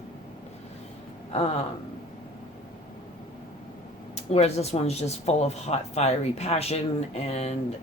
Whereas this one's just full of hot, fiery passion and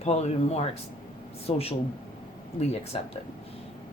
probably more socially accepted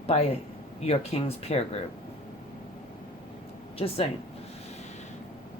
by your king's peer group. Just saying.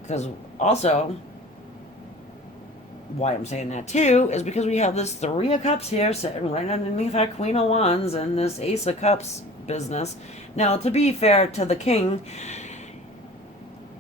Because also, why I'm saying that too is because we have this Three of Cups here sitting right underneath our Queen of Wands and this Ace of Cups business. Now, to be fair to the king,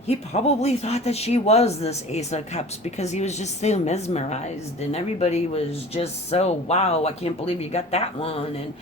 he probably thought that she was this Ace of Cups because he was just so mesmerized, and everybody was just so, wow, I can't believe you got that one, and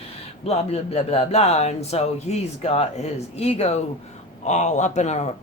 blah, blah, blah, blah, blah. And so he's got his ego all up in a,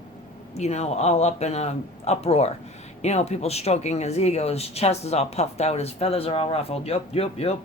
you know, all up in a uproar. You know, people stroking his ego. His chest is all puffed out. His feathers are all ruffled. Yup, yup, yup.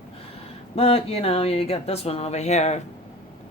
But, you know, you got this one over here,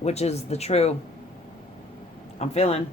which is the true. I'm feeling.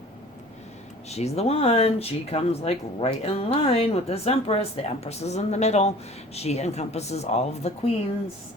She's the one. She comes, like, right in line with this Empress. The Empress is in the middle. She encompasses all of the queens.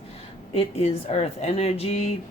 It is Earth energy.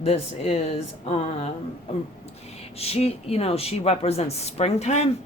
This is, she, you know, she represents springtime.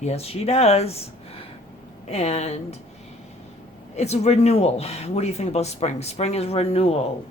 Yes, she does. And it's a renewal. What do you think about spring? Spring is renewal.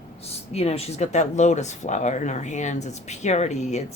You know, she's got that lotus flower in her hands. It's purity.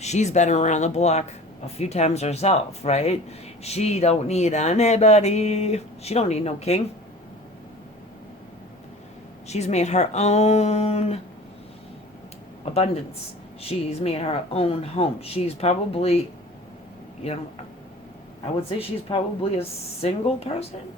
She's been around the block a few times herself, right? She don't need anybody. She don't need no king. She's made her own abundance. She's made her own home. She's probably, you know, I would say she's probably a single person.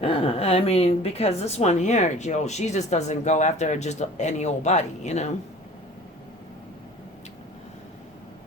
I mean, because this one here, Joe, she just doesn't go after just any old body, you know.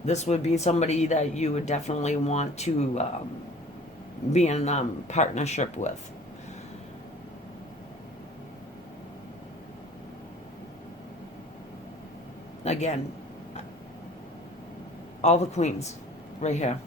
This would be somebody that you would definitely want to be in partnership with. Again, all the queens right here.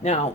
Now,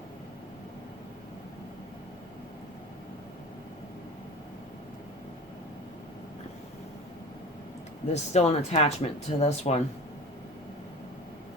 there's still an attachment to this one.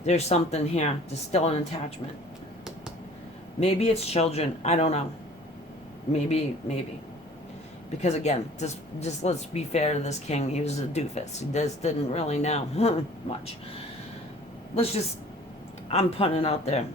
There's something here. There's still an attachment. Maybe it's children. I don't know. Maybe. Because again, just let's be fair to this king. He was a doofus. He just didn't really know much. Let's just, I'm putting it out there.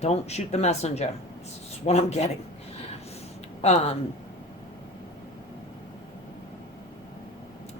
Don't shoot the messenger. That's what I'm getting.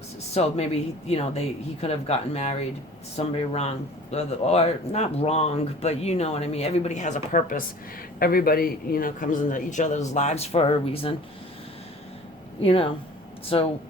So maybe, you know, he could have gotten married somebody wrong, or not wrong, but you know what I mean. Everybody has a purpose. Everybody, you know, comes into each other's lives for a reason. You know, so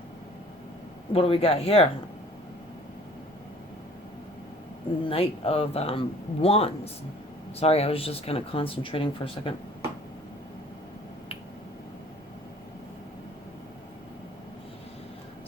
what do we got here? Knight of Wands. Sorry, I was just kind of concentrating for a second.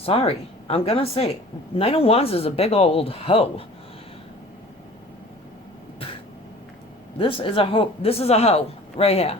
Sorry, I'm gonna say Knight of Wands is a big old hoe. This is a hoe. This is a hoe right here.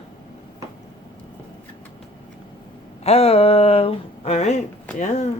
Oh, all right, yeah.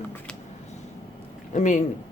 I mean,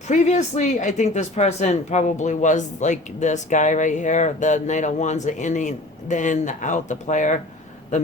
previously, I think this person probably was like this guy right here, the Knight of Wands, the inning, then the out, the player, the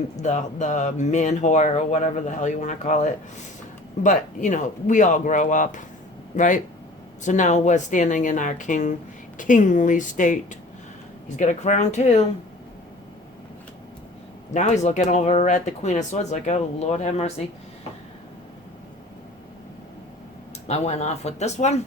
man whore or whatever the hell you want to call it. But you know, we all grow up, right? So now we're standing in our kingly state. He's got a crown too. Now he's looking over at the Queen of Swords like, oh, Lord have mercy. I went off with this one.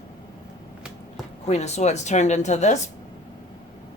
Queen of Swords turned into this.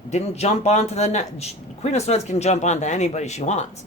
Didn't jump onto the net. Queen of Swords can jump onto anybody she wants.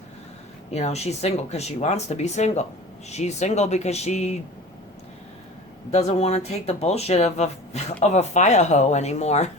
You know, she's single because she wants to be single. She's single because she doesn't want to take the bullshit of a fire hoe anymore.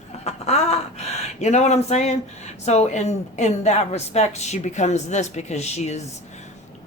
You know what I'm saying? So in that respect, she becomes this because she's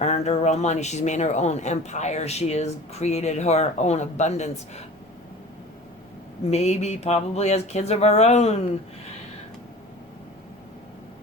earned her own money. She's made her own empire. She has created her own abundance. Maybe, probably has kids of her own.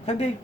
Could be.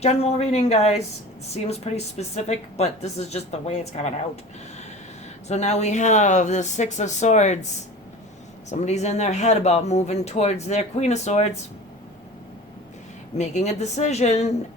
General reading, guys. Seems pretty specific, but this is just the way it's coming out. So now we have the Six of Swords. Somebody's in their head about moving towards their Queen of Swords. Making a decision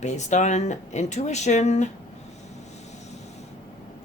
based on intuition.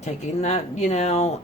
Taking that, you know.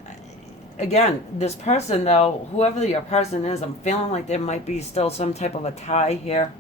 Again, this person, though, whoever your person is, I'm feeling like there might be still some type of a tie here.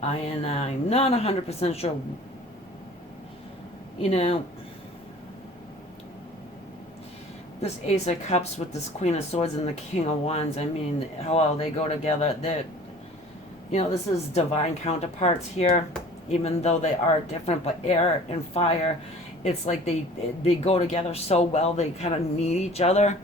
And I'm not 100% sure. You know, this Ace of Cups with this Queen of Swords and the King of Wands, I mean, hello, they go together. You know, this is divine counterparts here, even though they are different, but air and fire, it's like they go together so well. They kind of need each other.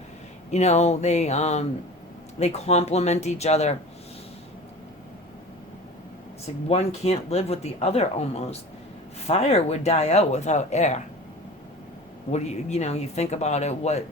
You know, they complement each other. It's like one can't live with the other almost. Fire would die out without air. What do you know, you think about it, what,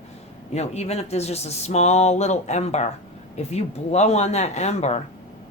you know, even if there's just a small little ember, if you blow on that ember,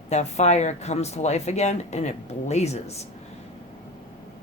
that fire comes to life again and it blazes.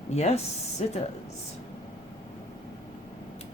Yes, it does.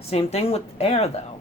Same thing with air, though.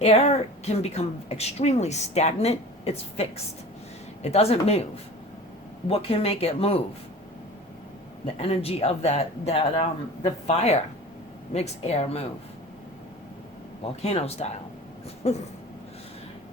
Air can become extremely stagnant. It's fixed. It doesn't move. What can make it move? The energy of the fire makes air move. Volcano style.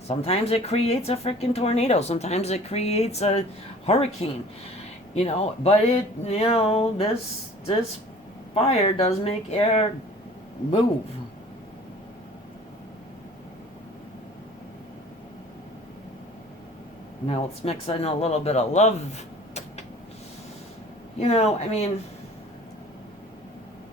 Sometimes it creates a freaking tornado. Sometimes it creates a hurricane. You know, but it, you know, this fire does make air move. Now let's mix in a little bit of love. You know, I mean,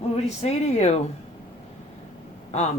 what would he say to you?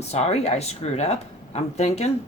Sorry, I screwed up. I'm thinking.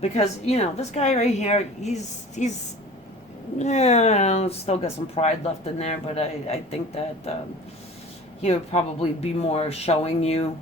Because, you know, this guy right here, he's yeah, still got some pride left in there, but I think that he would probably be more showing you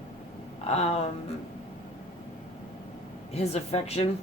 his affection.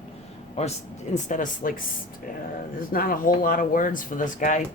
Or instead of, like, there's not a whole lot of words for this guy.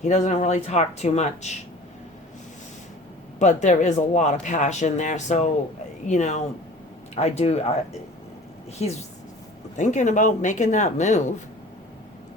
He doesn't really talk too much. But there is a lot of passion there. So, you know, he's thinking about making that move.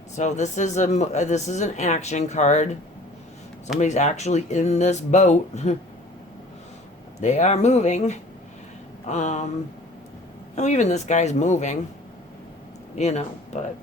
So this is an action card. Somebody's actually in this boat. They are moving. Oh, even this guy's moving. You know, but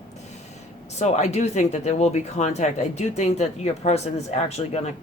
so I do think that there will be contact. I do think that your person is actually gonna,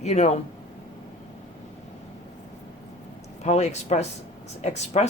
you know, probably express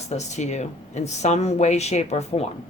this to you in some way, shape, or form.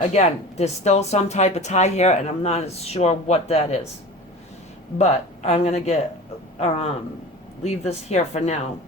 Again, there's still some type of tie here, and I'm not as sure what that is. But I'm gonna leave this here for now.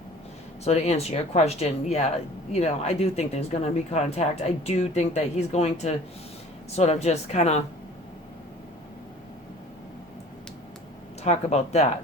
So to answer your question, yeah, you know, I do think there's going to be contact. I do think that he's going to sort of just kind of talk about that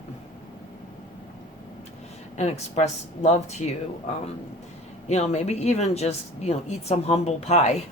and express love to you. You know, maybe even just, you know, eat some humble pie.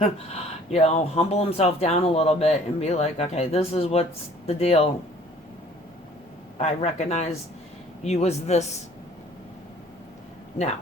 You know, humble himself down a little bit and be like, okay, this is what's the deal. I recognize you as this now.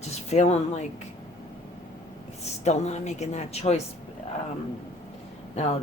Just feeling like he's still not making that choice. Now,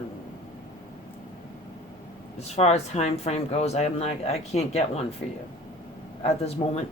as far as time frame goes, I can't get one for you at this moment.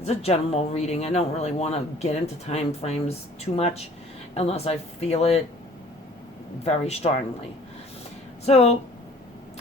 It's a general reading. I don't really want to get into time frames too much unless I feel it very strongly. So,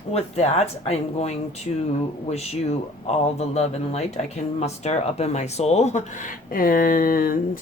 with that, I'm going to wish you all the love and light I can muster up in my soul. And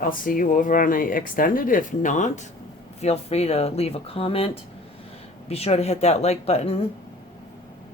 I'll see you over on a extended. If not, feel free to leave a comment. Be sure to hit that like button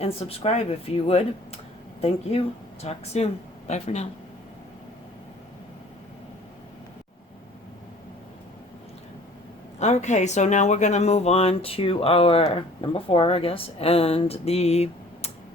and subscribe if you would. Thank you. Talk soon. Bye for now. Okay, so now we're going to move on to our number 4, I guess, and the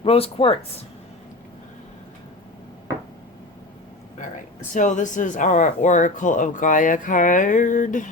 rose quartz. Alright, so this is our Oracle of Gaia card.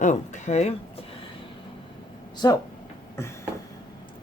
Okay. So,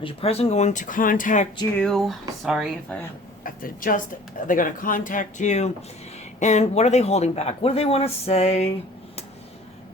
is your person going to contact you? Sorry if I have to adjust it. Are they going to contact you? And what are they holding back? What do they want to say?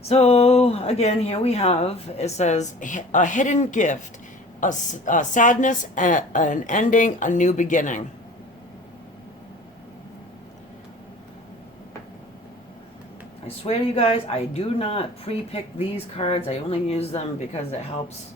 So, again, here we have, it says, a hidden gift, a sadness, an ending, a new beginning. I swear to you guys, I do not pre-pick these cards. I only use them because it helps.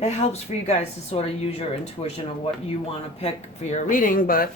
It helps for you guys to sort of use your intuition of what you want to pick for your reading, but...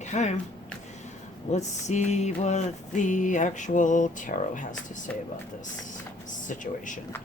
Okay. Let's see what the actual tarot has to say about this situation.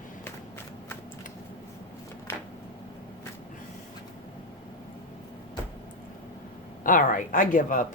Alright, I give up.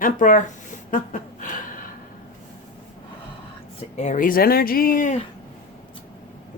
Emperor. It's Aries energy. It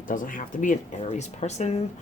doesn't have to be an Aries person.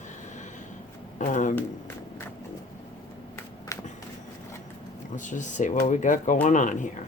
Let's just see what we got going on here.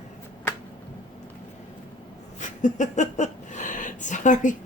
Sorry.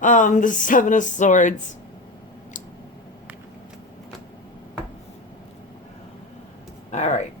The Seven of Swords. Alright.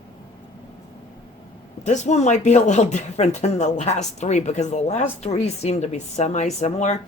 This one might be a little different than the last 3 because the last 3 seem to be semi-similar.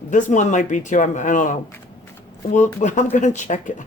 This one might be too. I don't know. Well, I'm going to check it.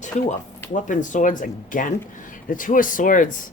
Two of flipping swords again. The Two of Swords.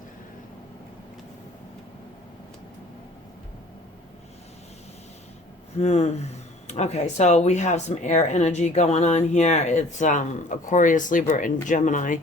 Okay, so we have some air energy going on here. It's Aquarius, Libra, and Gemini.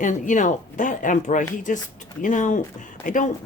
And, you know, that Emperor, he just, you know, I don't,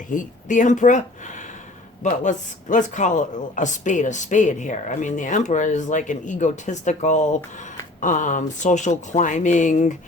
hate the Emperor. But let's call a spade here. I mean, the Emperor is like an egotistical, social climbing,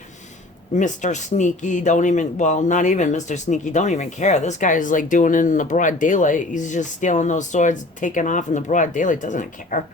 Mr. Sneaky, not even Mr. Sneaky, don't even care. This guy is like doing it in the broad daylight. He's just stealing those swords, taking off in the broad daylight, doesn't care.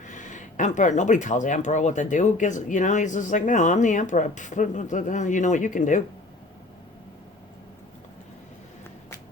Emperor, nobody tells the Emperor what to do, because, you know, he's just like, no, I'm the Emperor. You know what you can do.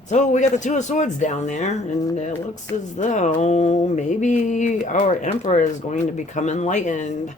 So we got the Two of Swords down there, and it looks as though maybe our Emperor is going to become enlightened.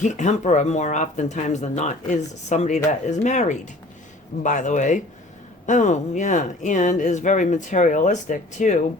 The Emperor, more oftentimes than not, is somebody that is married, by the way. Oh, yeah, and is very materialistic, too.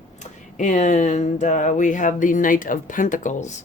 And we have the Knight of Pentacles.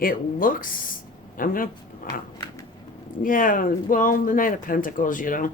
It looks... yeah, well, the Knight of Pentacles, you know.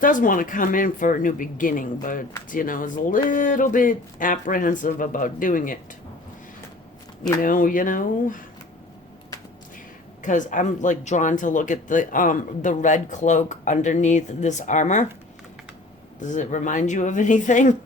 does want to come in for a new beginning, but, is a little bit apprehensive about doing it. Because I'm, like, drawn to look at the red cloak underneath this armor. Does it remind you of anything?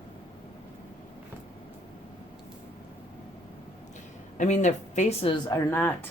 I mean, their faces are not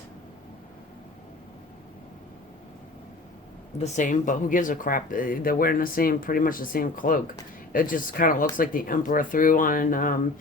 the same, but who gives a crap? They're wearing pretty much the same cloak. It just kind of looks like the Emperor threw on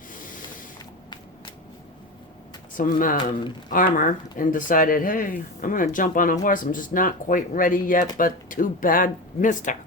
some armor and decided, hey, I'm going to jump on a horse. I'm just not quite ready yet, but too bad, mister.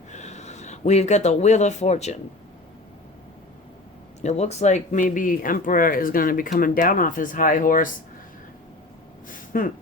We've got the Wheel of Fortune. It looks like maybe Emperor is going to be coming down off his high horse. And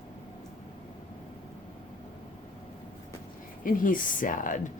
he's sad.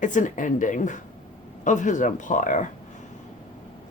It's an ending of his empire.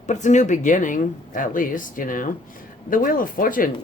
But it's a new beginning, at least, The Wheel of Fortune,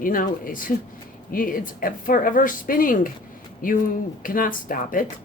it's forever spinning. You cannot stop it.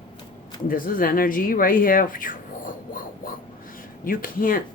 This is energy right here. You can't.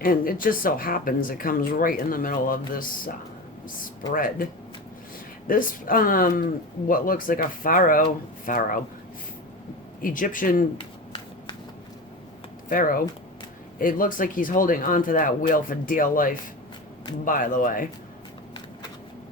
And it just so happens it comes right in the middle of this spread. This, what looks like a pharaoh, Egyptian pharaoh. It looks like he's holding onto that wheel for dear life, by the way.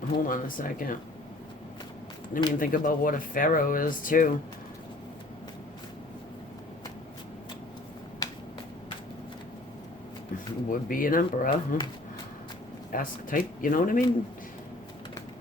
Hold on a second. I mean, think about what a pharaoh is, too. Would be an emperor. Ask type, you know what I mean?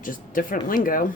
Just different lingo.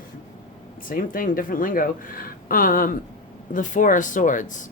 Same thing, different lingo. The Four of Swords.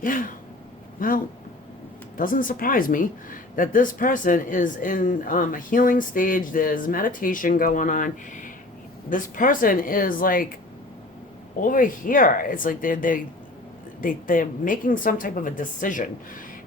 Yeah, well, doesn't surprise me that this person is in a healing stage. There's meditation going on. This person is like over here. It's like they're making some type of a decision.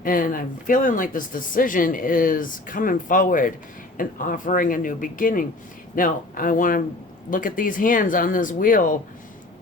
And I'm feeling like this decision is coming forward and offering a new beginning. Now, I want to look at these hands on this wheel.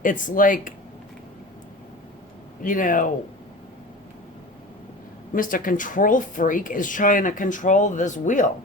It's like, Mr. Control Freak is trying to control this wheel.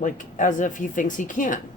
Like, as if he thinks he can.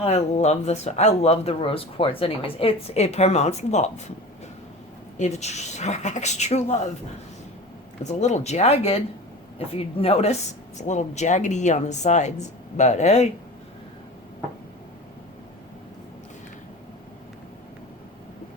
I love this. I love the rose quartz. Anyways, it promotes love. It attracts true love. It's a little jagged, if you notice. It's a little jaggedy on the sides, but hey.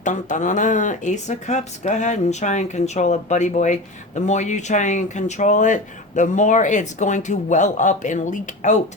Dun, dun, dun, dun. Ace of Cups. Go ahead and try and control it, buddy boy. The more you try and control it, the more it's going to well up and leak out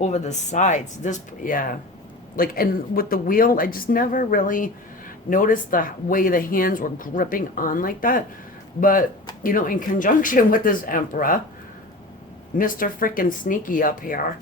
over the sides. Yeah. Like, and with the wheel, I just never really noticed the way the hands were gripping on like that. But, in conjunction with this Emperor, Mr. Frickin' Sneaky up here,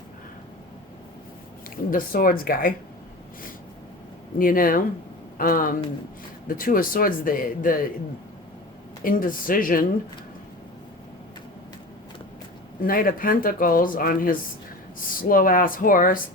the swords guy, the Two of Swords, the indecision, Knight of Pentacles on his slow-ass horse.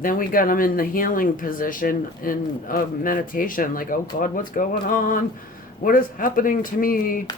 Then we got him in the healing position in meditation, like, oh God, what's going on? What is happening to me?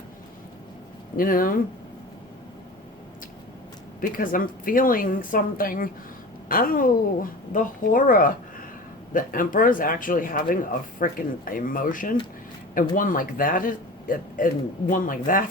Because I'm feeling something. Oh, the horror. The Emperor's actually having a freaking emotion, and one like that and one like that.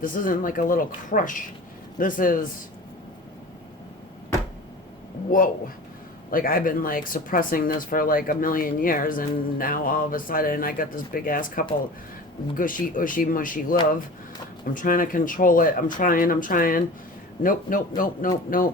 This isn't like a little crush. This is, whoa. Like, I've been like suppressing this for like a million years, and now all of a sudden I got this big ass couple gushy, ushy, mushy love. I'm trying to control it. I'm trying. Nope.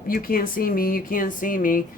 You can't see me.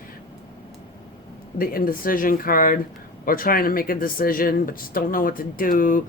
The indecision card, or trying to make a decision but just don't know what to do.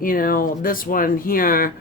This one here,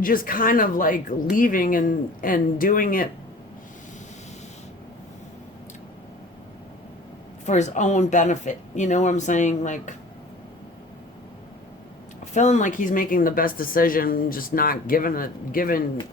just kind of like leaving and doing it for his own benefit. You know what I'm saying? Like, feeling like he's making the best decision, just not giving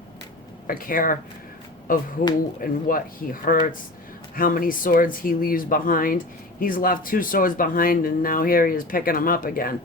a care of who and what he hurts, how many swords he leaves behind. He's left 2 swords behind, and now here he is picking them up again.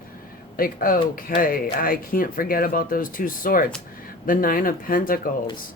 Like, okay, I can't forget about those 2 swords. The 9 of Pentacles.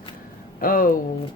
Oh,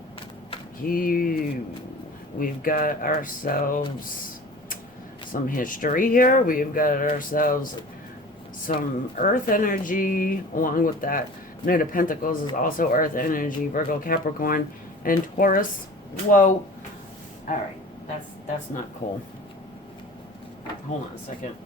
we've got ourselves some history here. We've got ourselves some earth energy along with that. Knight of Pentacles is also earth energy. Virgo, Capricorn, and Taurus. Whoa. Alright, that's not cool. Hold on a second.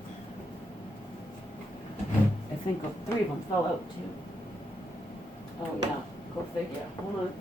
I think 3 of them fell out too. Oh yeah, go figure. Hold on.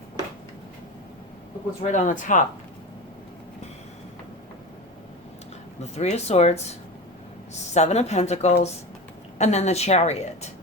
Look what's right on the top. The 3 of Swords, 7 of Pentacles, and then the Chariot.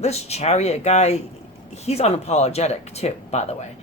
This Chariot guy, he's unapologetic too, by the way.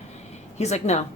He's like, no.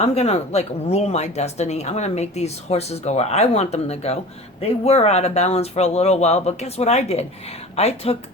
I'm gonna like rule my destiny. I'm gonna make these horses go where I want them to go. They were out of balance for a little while, but guess what I did? I took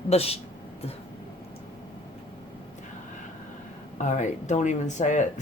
all right, don't even say it.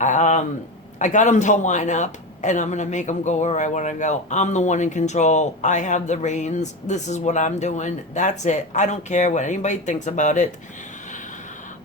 I got them to line up, and I'm gonna make them go where I want to go. I'm the one in control. I have the reins. This is what I'm doing. That's it. I don't care what anybody thinks about it.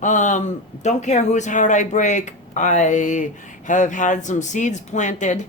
Don't care whose heart I break. I have had some seeds planted,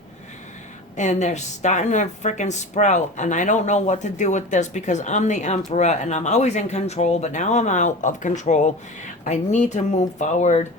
and they're starting to freaking sprout, and I don't know what to do with this because I'm the emperor and I'm always in control, but now I'm out of control. I need to move forward.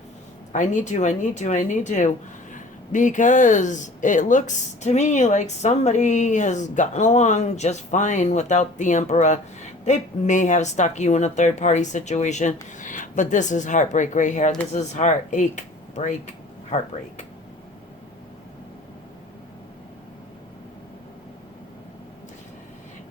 I need to, because it looks to me like somebody has gotten along just fine without the emperor. They may have stuck you in a third party situation, but this is heartbreak right here. This is heartache, heartbreak.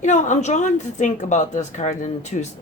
You know, I'm drawn to think about this card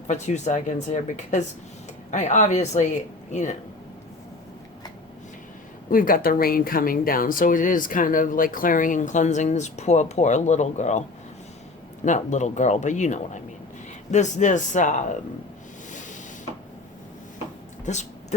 for 2 seconds here because obviously, we've got the rain coming down, so it is kind of like clearing and cleansing this poor little girl. Not little girl, but you know what I mean. This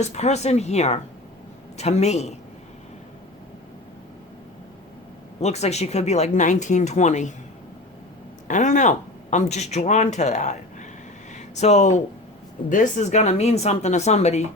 person here, to me, looks like she could be like 19, 20. I don't know. I'm just drawn to that. So this is gonna mean something to somebody.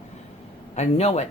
I know it.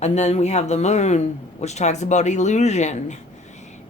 And then we have the moon, which talks about illusion.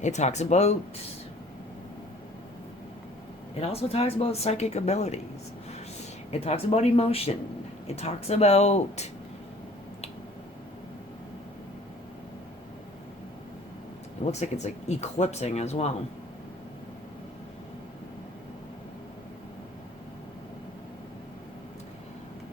It also talks about psychic abilities. It talks about emotion. It talks about it looks like it's like eclipsing as well.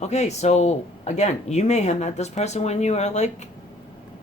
Okay, so again, you may have met this person when you were like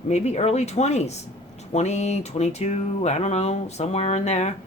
maybe early 20s, 20, 22, I don't know, somewhere in there.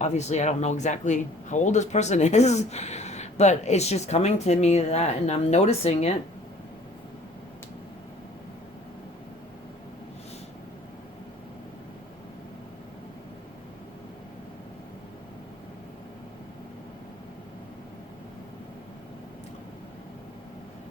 Obviously I don't know exactly how old this person is, but it's just coming to me that, and I'm noticing it.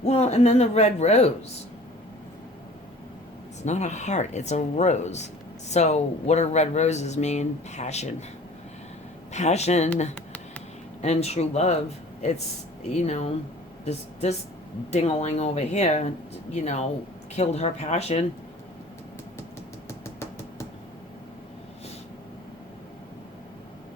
Well, and then the red rose. It's not a heart, it's a rose. So what do red roses mean? Passion. Passion and true love. It's, this ding-a-ling over here, killed her passion.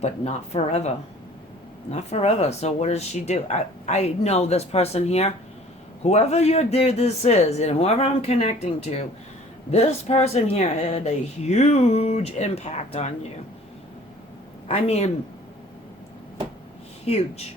But not forever. Not forever. So what does she do? I know this person here, whoever your dude this is, and whoever I'm connecting to, this person here had a huge impact on you. I mean, huge.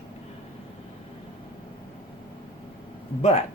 But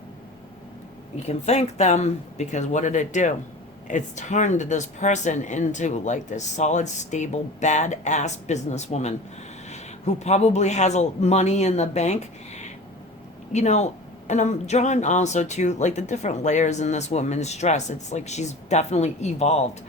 you can thank them, because what did it do? It's turned this person into like this solid, stable, badass businesswoman who probably has money in the bank, and I'm drawn also to like the different layers in this woman's dress. It's like she's definitely evolved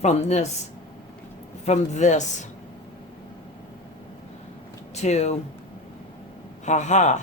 from this to, haha,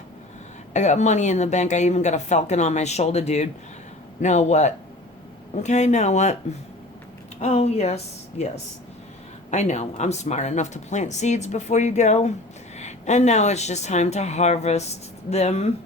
I got money in the bank. I even got a falcon on my shoulder, dude. Now what? Okay, now what? Oh, yes, yes. I know, I'm smart enough to plant seeds before you go. And now it's just time to harvest them.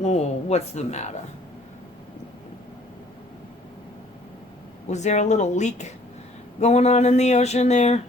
Oh, what's the matter? Was there a little leak going on in the ocean there?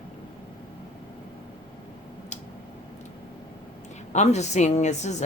I'm just seeing this this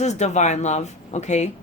is divine love, okay?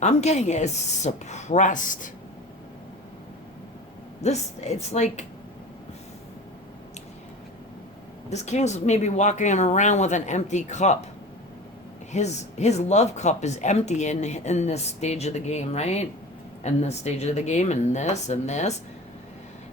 I'm getting it as suppressed. It's like this king's maybe walking around with an empty cup. His love cup is empty in this stage of the game, right? And this stage of the game, and this and this.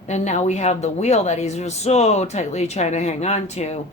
And now we have the wheel that he's so tightly trying to hang on to.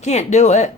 Can't do it.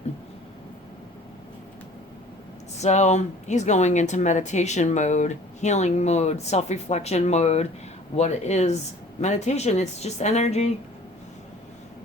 So he's going into meditation mode, healing mode, self-reflection mode. What is meditation? It's just energy.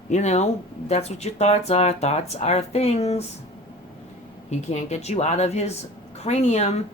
You know, that's what your thoughts are. Thoughts are things. He can't get you out of his cranium.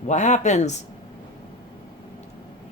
What happens?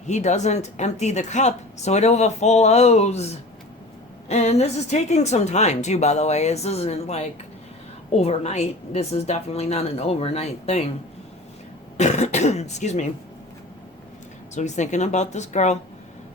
He doesn't empty the cup, so it overflows. And this is taking some time, too, by the way. This isn't like overnight. This is definitely not an overnight thing. Excuse me. So he's thinking about this girl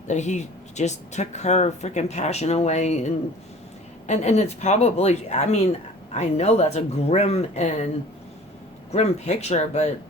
that he just took her freaking passion away, and it's probably, I know that's a grim picture, but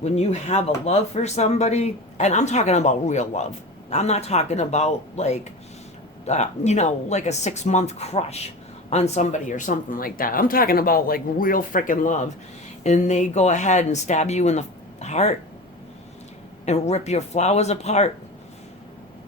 when you have a love for somebody, and I'm talking about real love. I'm not talking about like a 6-month crush on somebody or something like that. I'm talking about like real freaking love, and they go ahead and stab you in the heart and rip your flowers apart,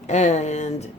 and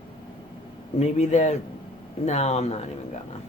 maybe no, I'm not even gonna.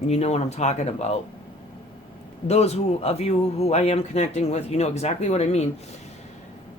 You know what I'm talking about. Those of you who I am connecting with, you know exactly what I mean.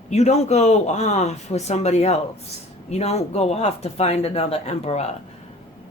You don't go off with somebody else. You don't go off to find another emperor.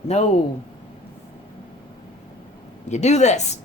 No. You do this.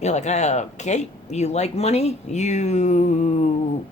You're like, okay, you like money? You,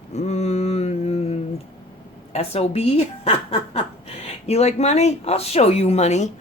SOB? You like money? I'll show you money.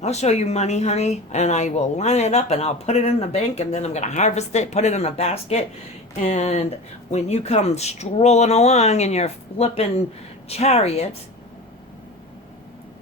I'll show you money, honey, and I will line it up and I'll put it in the bank, and then I'm going to harvest it, put it in a basket, and when you come strolling along in your flippin' chariot,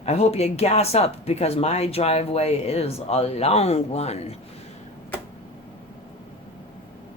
I hope you gas up, because my driveway is a long one.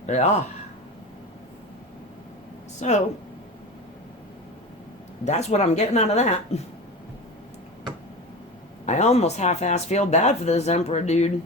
Yeah. So, that's what I'm getting out of that. I almost half-ass feel bad for this emperor dude.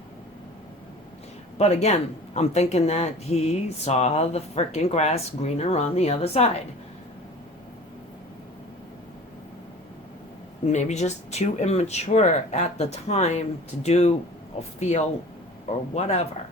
But again, I'm thinking that he saw the frickin' grass greener on the other side. Maybe just too immature at the time to do or feel or whatever.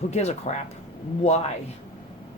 Who gives a crap? Why?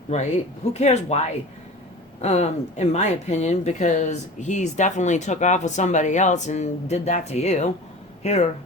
Right? Who cares why? In my opinion, because he's definitely took off with somebody else and did that to you. Here,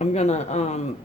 I'm gonna,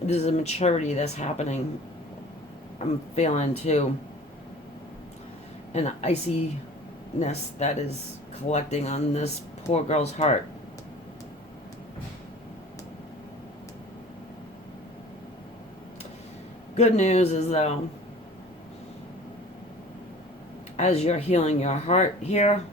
there's a maturity that's happening. I'm feeling too. An iciness that is collecting on this poor girl's heart. Good news is, though, as you're healing your heart here,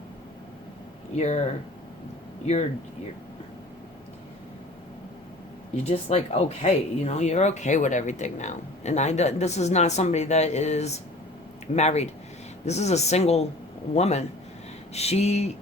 you're just like okay, you're okay with everything now. And this is not somebody that is married. This is a single woman. She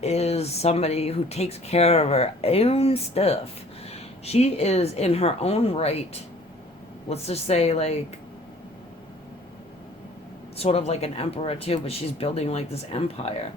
is somebody who takes care of her own stuff. She is in her own right. Let's just say, like, sort of like an emperor too, but she's building like this empire.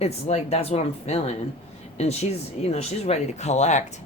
It's like, that's what I'm feeling. And she's ready to collect.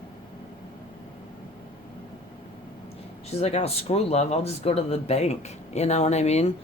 She's like, oh, screw love. I'll just go to the bank. You know what I mean?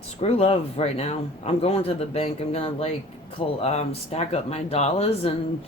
Screw love right now. I'm going to the bank. I'm going to, like, stack up my dollars. And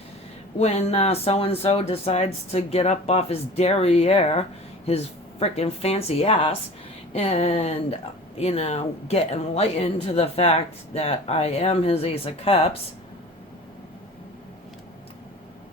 when so-and-so decides to get up off his derriere, his frickin' fancy ass, and, you know, get enlightened to the fact that I am his Ace of Cups,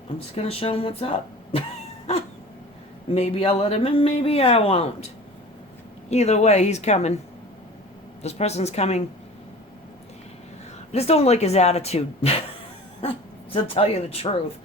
I'm just going to show him what's up. Maybe I'll let him in, maybe I won't. Either way, he's coming. This person's coming. I just don't like his attitude. To tell you the truth.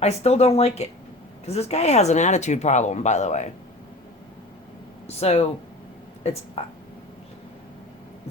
I still don't like it. Because this guy has an attitude problem, by the way. So, it's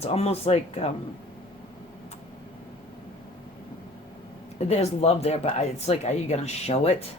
almost like, there's love there, but it's like, are you going to show it?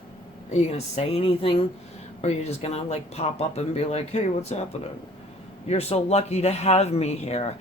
Are you going to say anything? Or are you just going to, like, pop up and be like, hey, what's happening? You're so lucky to have me here.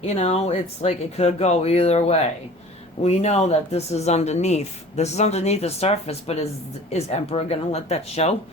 You know, it's like it could go either way. We know that this is underneath. This is underneath the surface, but is Emperor going to let that show?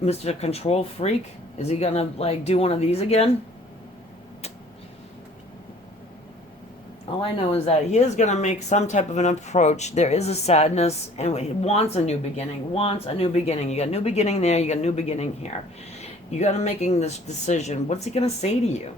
Mr. Control Freak? Is he going to, like, do one of these again? All I know is that he is going to make some type of an approach. There is a sadness, and he wants a new beginning. Wants a new beginning. You got a new beginning there. You got a new beginning here. You got to making this decision. What's he going to say to you?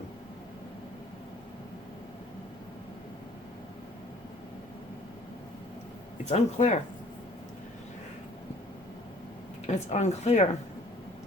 It's unclear. It's unclear.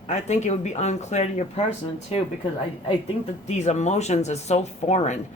I think it would be unclear to your person, too, because I think that these emotions are so foreign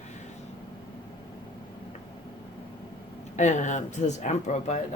to this Emperor, but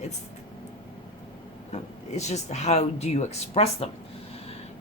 it's just how do you express them?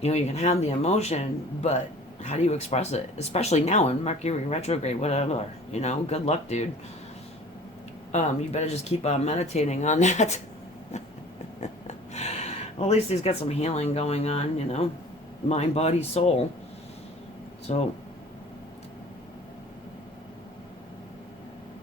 You know, you can have the emotion, but how do you express it? Especially now in Mercury retrograde, whatever. You know, good luck, dude. You better just keep meditating on that. Well, at least he's got some healing going on, you know. Mind, body, soul. So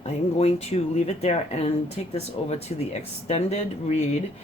I'm going to leave it there and take this over to the extended read,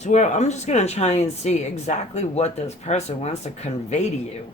to where I'm just going to try and see exactly what this person wants to convey to you.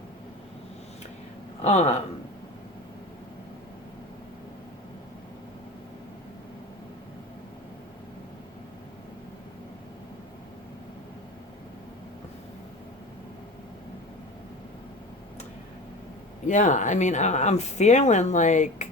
Yeah, I mean, I'm feeling like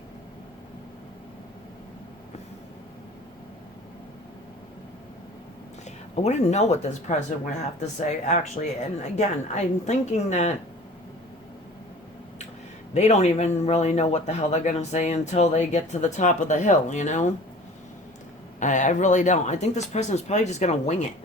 I wouldn't know what this person would have to say, actually. And again, I'm thinking that they don't even really know what the hell they're going to say until they get to the top of the hill, you know? I really don't. I think this person is probably just going to wing it.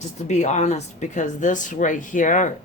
Just to be honest, because this right here,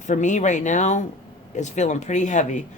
for me right now, is feeling pretty heavy.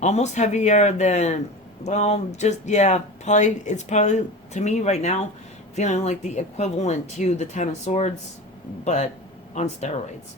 Almost heavier than, well, just, yeah, probably, it's probably, to me right now, feeling like the equivalent to the Ten of Swords, but on steroids.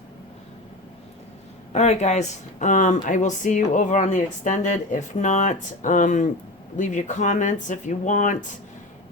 Alright, guys, I will see you over on the extended. If not, leave your comments if you want,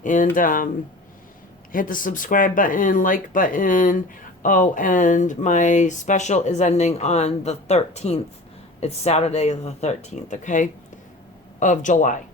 and hit the subscribe button, like button. Oh, and my special is ending on the 13th. It's Saturday the 13th, okay, of July.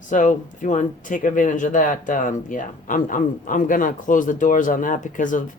So if you want to take advantage of that, yeah, I'm gonna close the doors on that because of,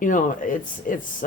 you know, it's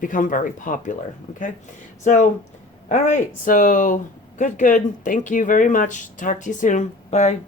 become very popular. Okay, so all right, so good. Thank you very much. Talk to you soon. Bye.